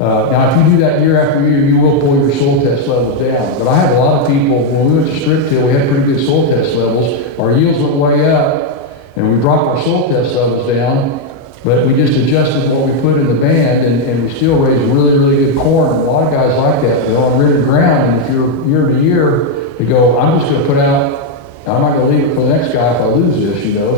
Now, if you do that year after year, you will pull your soil test levels down. But I have a lot of people, when we went to strip till, we had pretty good soil test levels. Our yields went way up, and we dropped our soil test levels down, but we just adjusted what we put in the band, and we still raised really, really good corn. And a lot of guys like that. They're on rooted ground, and if you're year to year, they go, I'm just going to put out, I'm not going to leave it for the next guy if I lose this, you know.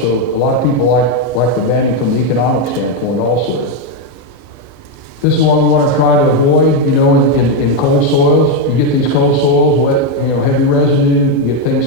So a lot of people like the banding from the economic standpoint also. This is what we want to try to avoid, you know, in cold soils. You get these cold soils, wet, you know, heavy residue, you get things,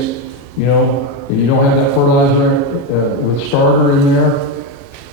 you know, and you don't have that fertilizer with starter in there.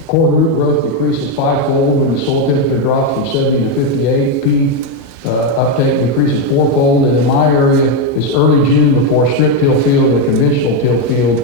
Corn root growth decreases 5-fold when the soil temperature drops from 70 to 58. P uptake increases 4-fold, and in my area, it's early June before a strip till field and a conventional till field,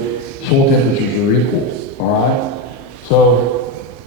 soil temperatures are equal, all right? So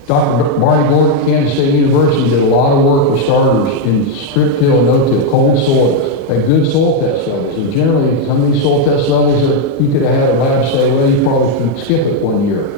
Dr. Marty Gordon at Kansas State University did a lot of work with starters in strip till and no-till, cold soils, at good soil test levels. And generally, some of these soil test levels that you could have had a lab say, well, you probably should skip it 1 year.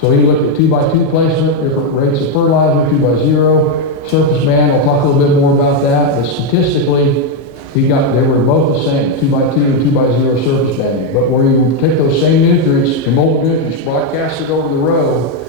So he looked at 2x2 placement, different rates of fertilizer, 2x0, surface band. I'll talk a little bit more about that. But statistically, they were both the same, 2x2 and 2x0 surface banding. But where you take those same nutrients, mobile nutrients, broadcast it over the row,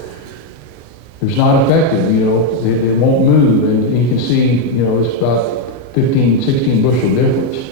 it's not effective, it won't move, and you can see, it's about 15, 16 bushel difference.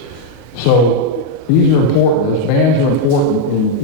So these are important, those bands are important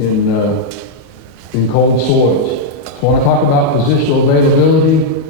in cold soils. So when I talk about positional availability,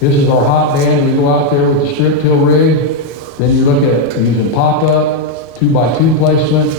this is our hot band. We go out there with the strip till rig, then you look at using pop-up, 2x2 placement,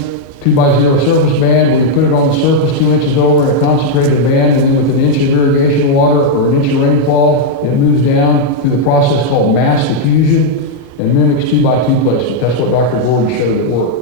2x0 surface band, where you put it on the surface 2 inches over in a concentrated band, and then with an inch of irrigation water or an inch of rainfall, it moves down through the process called mass diffusion and mimics 2x2 placement. That's what Dr. Gordon showed at work.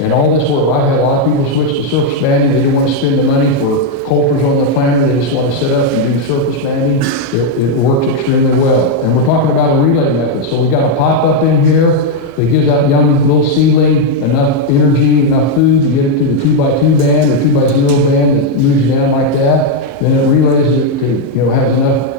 And all this work, I've had a lot of people switch to surface banding. They don't want to spend the money for coulters on the planter. They just want to set up and do surface banding. It works extremely well. And we're talking about a relay method. So we got a pop-up in here that gives that young little seedling enough energy, enough food to get it to the 2x2 band or 2x0 band that moves down like that. Then it relays it to, has enough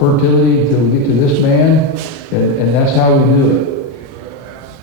fertility until we get to this band. And that's how we do it.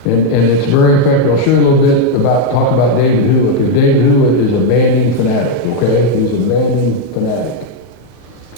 And it's very effective. I'll show you a little bit talk about David Hewlett, because David Hewlett is a banding fanatic, okay? He's a banding fanatic.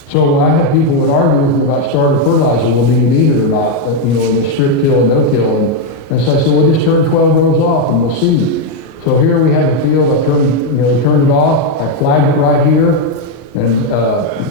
So I had people would argue with me about starter fertilizer, well, do you need it or not, in the strip till and no-till. And so I said, well, just turn 12 rows off and we'll see. So here we have the field. I turned it off. I flagged it right here. And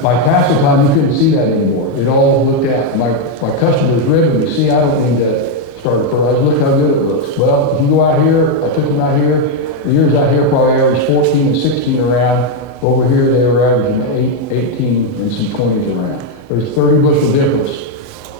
by passing time, you couldn't see that anymore. It all looked out. My customer's ribbon, you see, I don't need that starter fertilizer. Look how good it looks. Well, if you go out here, I took them out here. The years out here probably averaged 14 and 16 around. Over here, they were averaging 18 and some 20s around. There's 30 bushel difference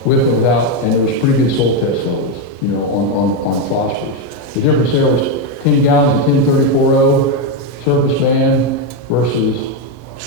with and without, and there was pretty good soil test levels, on phosphorus. The difference there was 10 gallons of 1034O surface band versus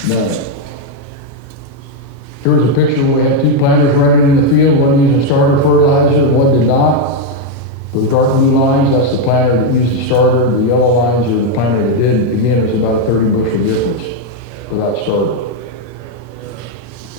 none. Here's a picture where we had 2 planters running in the field, one using starter fertilizer and one did not. Those dark blue lines, that's the planter that used the starter. The yellow lines are the planter that didn't. Again, it was about a 30 bushel difference without starter.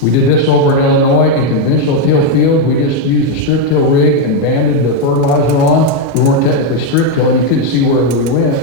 We did this over in Illinois in conventional till field. We just used a strip till rig and banded the fertilizer on. We weren't technically strip tilling, you couldn't see where we went.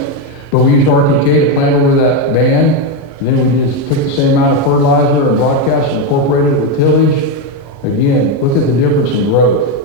But we used RTK to plant over that band. And then we just took the same amount of fertilizer and broadcast and incorporated it with tillage. Again, look at the difference in growth.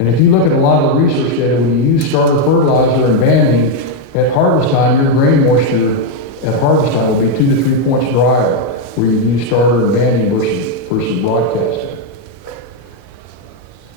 And if you look at a lot of the research data, when you use starter fertilizer and banding, at harvest time, your grain moisture at harvest time will be 2 to 3 points drier where you use starter and banding versus broadcasting.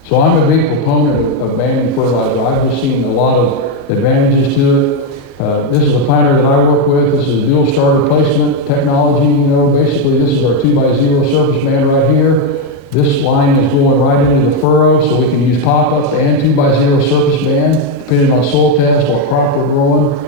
So I'm a big proponent of banding fertilizer. I've just seen a lot of advantages to it. This is a planter that I work with. This is a dual starter placement technology. Basically this is our 2x0 surface band right here. This line is going right into the furrow, so we can use pop-up and 2x0 surface band, depending on soil test, what crop we're growing.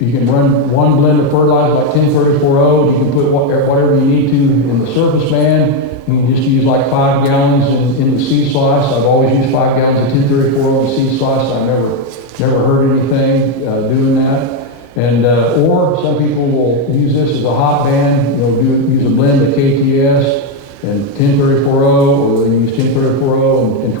You can run one blend of fertilizer like 1034O. You can put whatever you need to in the surface band. You can just use like 5 gallons in the seed slice. I've always used 5 gallons of 1034O in the seed slice. I've never heard anything doing that. And or some people will use this as a hot band. Use a blend of KTS and 1034O, or they use 1034O and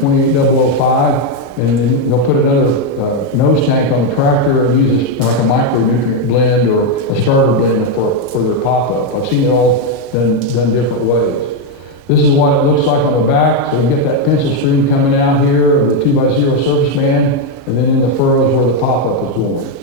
28005. And then they'll put another nose tank on the tractor and use it like a micronutrient blend or a starter blend for their pop-up. I've seen it all done different ways. This is what it looks like on the back. So you get that pencil stream coming out here of the 2x0 surface band, and then in the furrows where the pop-up is going.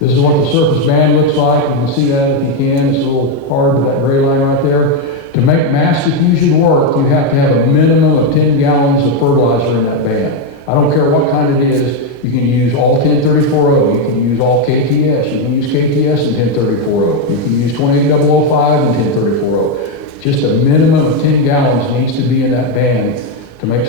This is what the surface band looks like. You can see that if you can. It's a little hard with that gray line right there. To make mass diffusion work, you have to have a minimum of 10 gallons of fertilizer in that band. I don't care what kind it is. You can use all 1034O. You can use all KTS. You can use KTS and 1034O. You can use 28005 and 1034O. Just a minimum of 10 gallons needs to be in that band to make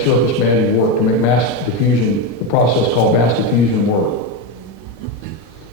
surface banding work, to make mass diffusion, the process called mass diffusion work.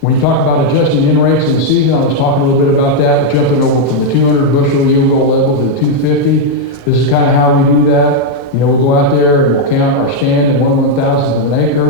When you talk about adjusting in rates in the season, I was talking a little bit about that. We're jumping over from the 200 bushel yield goal level to the 250. This is kind of how we do that. We'll go out there and we'll count our stand in 1/1000th of an acre.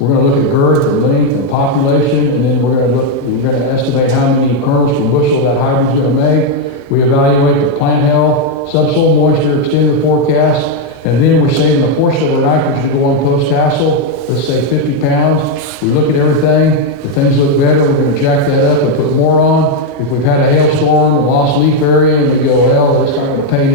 We're going to look at girth and length and population, and then we're going to estimate how many kernels per bushel that hybrid's going to make. We evaluate the plant health, subsoil moisture, extended forecast, And then we're saving a portion of our nitrogen to go on post tassel, let's say 50 pounds. We look at everything, if things look better, we're gonna jack that up and put more on. If we've had a hailstorm, a lost leaf area, and we go, well, it's not gonna pay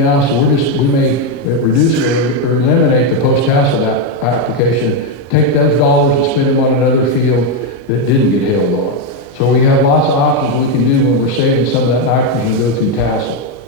now, so we may reduce or eliminate the post tassel application, take those dollars and spend them on another field that didn't get hailed on. So we have lots of options we can do when we're saving some of that nitrogen to go through tassel.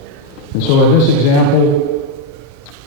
And so in this example,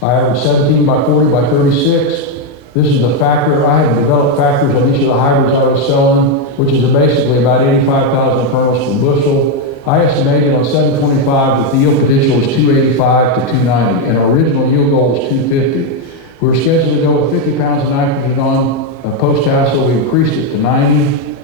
I have 17 by 40 by 36. This is the factor. I had developed factors on each of the hybrids I was selling, which is basically about 85,000 kernels per bushel. I estimated on 725 that the yield potential was 285 to 290, and our original yield goal was 250. We were scheduled to go with 50 pounds of nitrogen on post-tassel. We increased it to 90.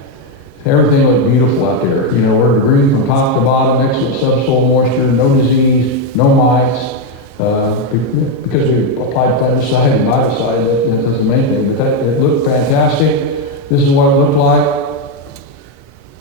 Everything looked beautiful out there. You know, we're green from top to bottom, excellent subsoil moisture, no disease, no mites. Because we applied fungicide and miticide, that's the main thing, but it looked fantastic. This is what it looked like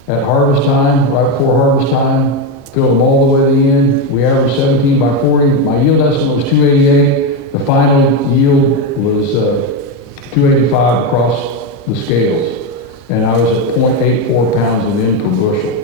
at harvest time, right before harvest time. Filled them all the way to the end. We averaged 17 by 40. My yield estimate was 288. The final yield was 285 across the scales. And I was at 0.84 pounds of N per bushel.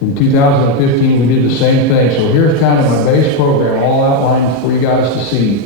In 2015, we did the same thing. So here's kind of my base program, all outlined for you guys to see.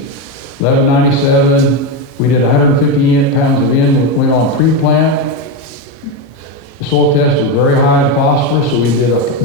1197, we did 150 pounds of N, went on pre-plant. The soil test was very high in phosphorus, so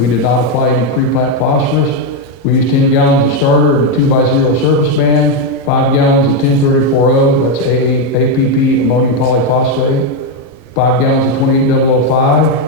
we did not apply any pre-plant phosphorus. We used 10 gallons of starter in a 2x0 surface band, 5 gallons of 10-30-40, that's APP, ammonium polyphosphate, 5 gallons of 28005.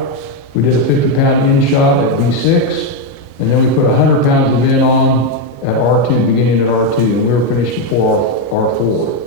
We did a 50-pound N shot at V6, and then we put 100 pounds of N on at R2, beginning at R2, and we were finished before R4.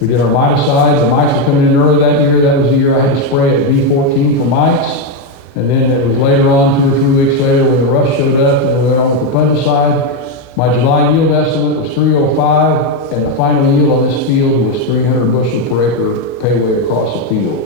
We did our miticides. The mites were coming in early that year. That was the year I had to spray at V14 for mites. And then it was later on, 2 or 3 weeks later, when the rust showed up, and we went on with the fungicide. My July yield estimate was 305, and the final yield on this field was 300 bushel per acre pay weight across the field.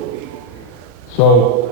So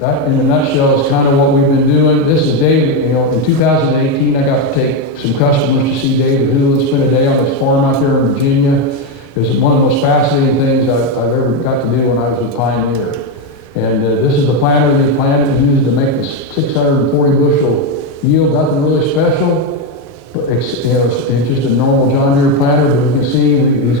that, in a nutshell, is kind of what we've been doing. This is David. You know, in 2018, I got to take some customers to see David Hewlett, spend a day on his farm out there in Virginia. It was one of the most fascinating things I've ever got to do when I was with Pioneer. And this is the planter they planted and used to make the 640 bushel yield. Nothing really special, but it's, you know, it's just a normal John Deere planter. But you can see he's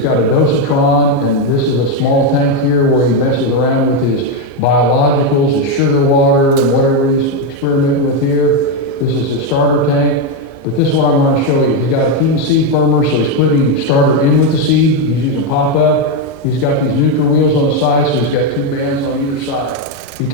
got a dosatron, and this is a small tank here where he messes around with his biologicals, his sugar water, and whatever he's experimenting with here. This is his starter tank. But this is what I'm going to show you. He's got a keen seed firmer, so he's putting starter in with the seed. He's using pop-up. He's got these neutral wheels on the side, so he's got 2 bands on either side.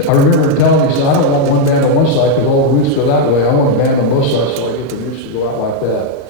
I remember him telling me, he said, I don't want one band on one side because all the roots go that way. I want a band on both sides so I get the roots to go out like that.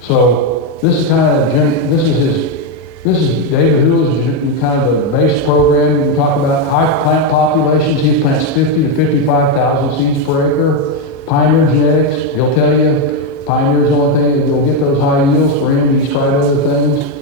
So this is kind of, this is David Hewlett's kind of the base program. You talk about high plant populations. He plants 50 to 55,000 seeds per acre. Pioneer genetics, he'll tell you, Pioneer's the only thing that will get those high yields for him. He's tried other things.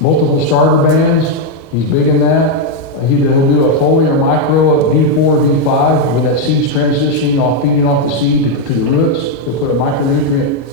Multiple starter bands, he's big in that. He'll do a foliar micro of V4, V5, when that seed's transitioning off, feeding off the seed to the roots. He'll put a micronutrient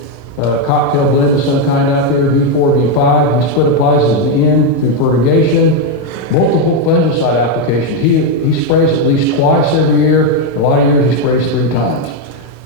cocktail blend of some kind out there, V4, V5. He split applies at the end through fertigation. Multiple fungicide applications. He sprays at least twice every year. A lot of years he sprays 3 times.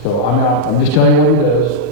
So I'm just telling you what he does.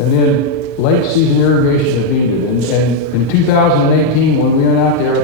And then late season irrigation is needed. And in 2018, when we went out there,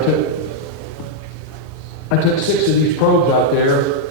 I took 6 of these probes out there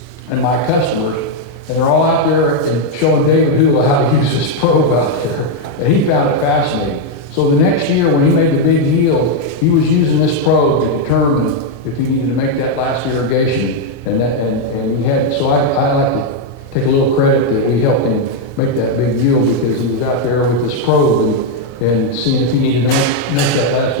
and my customers, and they're all out there and showing David Hewlett how to use this probe out there. And he found it fascinating. So the next year when he made the big yield, he was using this probe to determine if he needed to make that last irrigation. And he had, so I like to take a little credit that we helped him make that big yield because he was out there with this probe and seeing if he needed to make that last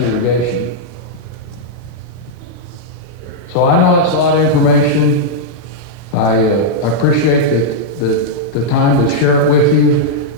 irrigation. So I know that's a lot of information. I appreciate the time to share it with you.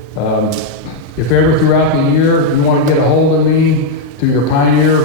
If ever throughout the year you want to get a hold of me through your Pioneer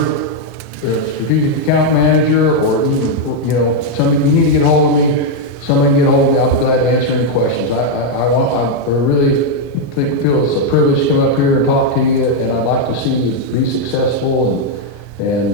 strategic account manager, or even, you know, somebody, you need to get a hold of me. Somebody can get a hold of me. I'll be glad to answer any questions. I really feel it's a privilege to come up here and talk to you, and I'd like to see you be successful, and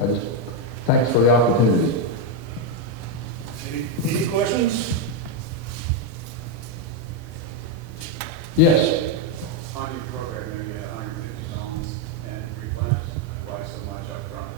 I just, thanks for the opportunity. Any questions? Yes, On your program, you get 150 gallons and replenish, why so much upfront?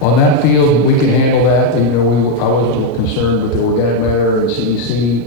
on that field, we can handle that, you know, I wasn't concerned with the organic matter and CEC,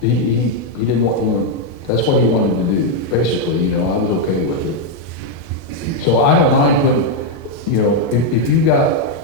he didn't want, you know, that's what he wanted to do, basically, you know, I was okay with it. So I don't mind putting, you know, if you got,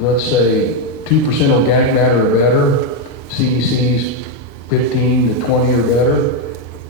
let's say, 2% organic matter or better, CEC's 15 to 20 or better,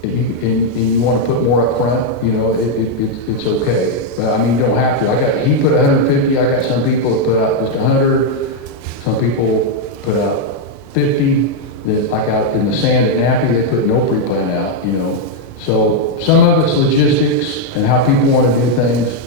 and you want to put more up front, you know, it's okay. But I mean, you don't have to. He put 150, I got some people that put out just 100, some people put out 50, that like out in the sand at Nappy, they put no pre-plant out, you know. So some of it's logistics and how people want to do things.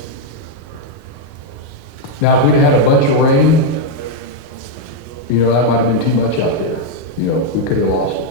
Now, if we'd had a bunch of rain, you know, that might have been too much out there. You know, we could have lost it.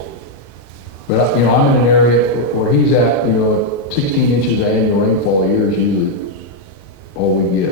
But, you know, I'm in an area where he's at, you know, 16 inches of annual rainfall a year is usually all we get.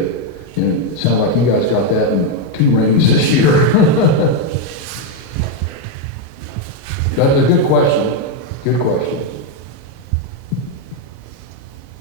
And it sounds like you guys got that in 2 rains this year. That's a good question. Good question.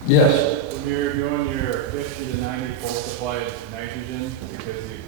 Yes. When you're doing your 50 to 90 falsified nitrogen, because you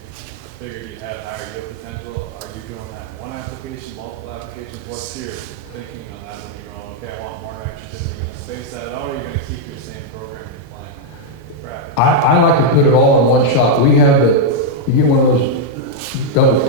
figured you had higher yield potential, are you doing that in one application, multiple applications? What's your thinking on that when you're going, okay, I want more nitrogen, are you gonna space that out, or are you gonna keep your same program you're playing? I like to put it all in one shot. We have you get one of those double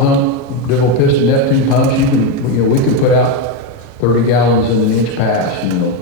piston Neptune pumps, you know, we can put out 30 gallons in an inch pass, you know.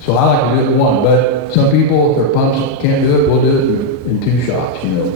So I like to do it in one, but some people, if their pumps can't do it, we'll do it in 2 shots, you know.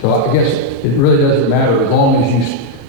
So I guess it really doesn't matter as long as you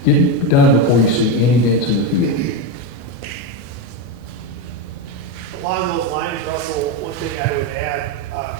get it done before you see any dents in the field. Along those lines, Russell, one thing I would add,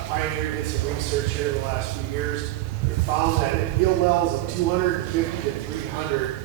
Pioneer did some research here the last few years. They found that at yield levels of 250 to 300,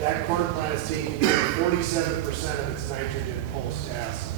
that corn plant is taking 47% of its nitrogen post-task.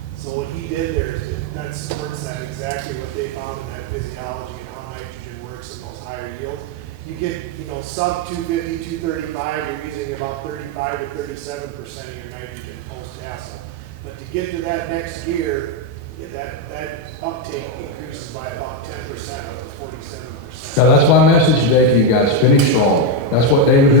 So what he did there is that supports that exactly what they found in that physiology and how nitrogen works in those higher yields. You get, you know, sub 250, 235, you're using about 35 to 37% of your nitrogen post-tassel. But to get to that next year, that uptake increases by about 10% of the 47%. Now that's my message today to you guys, finish strong. That's what David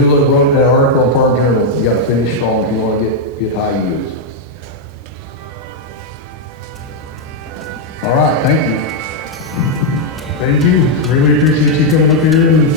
Hula wrote in that article in Farm Journal. You gotta finish strong if you wanna get high yields. All right, thank you. Thank you. Really appreciate you coming up here and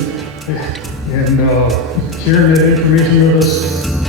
sharing that information with us.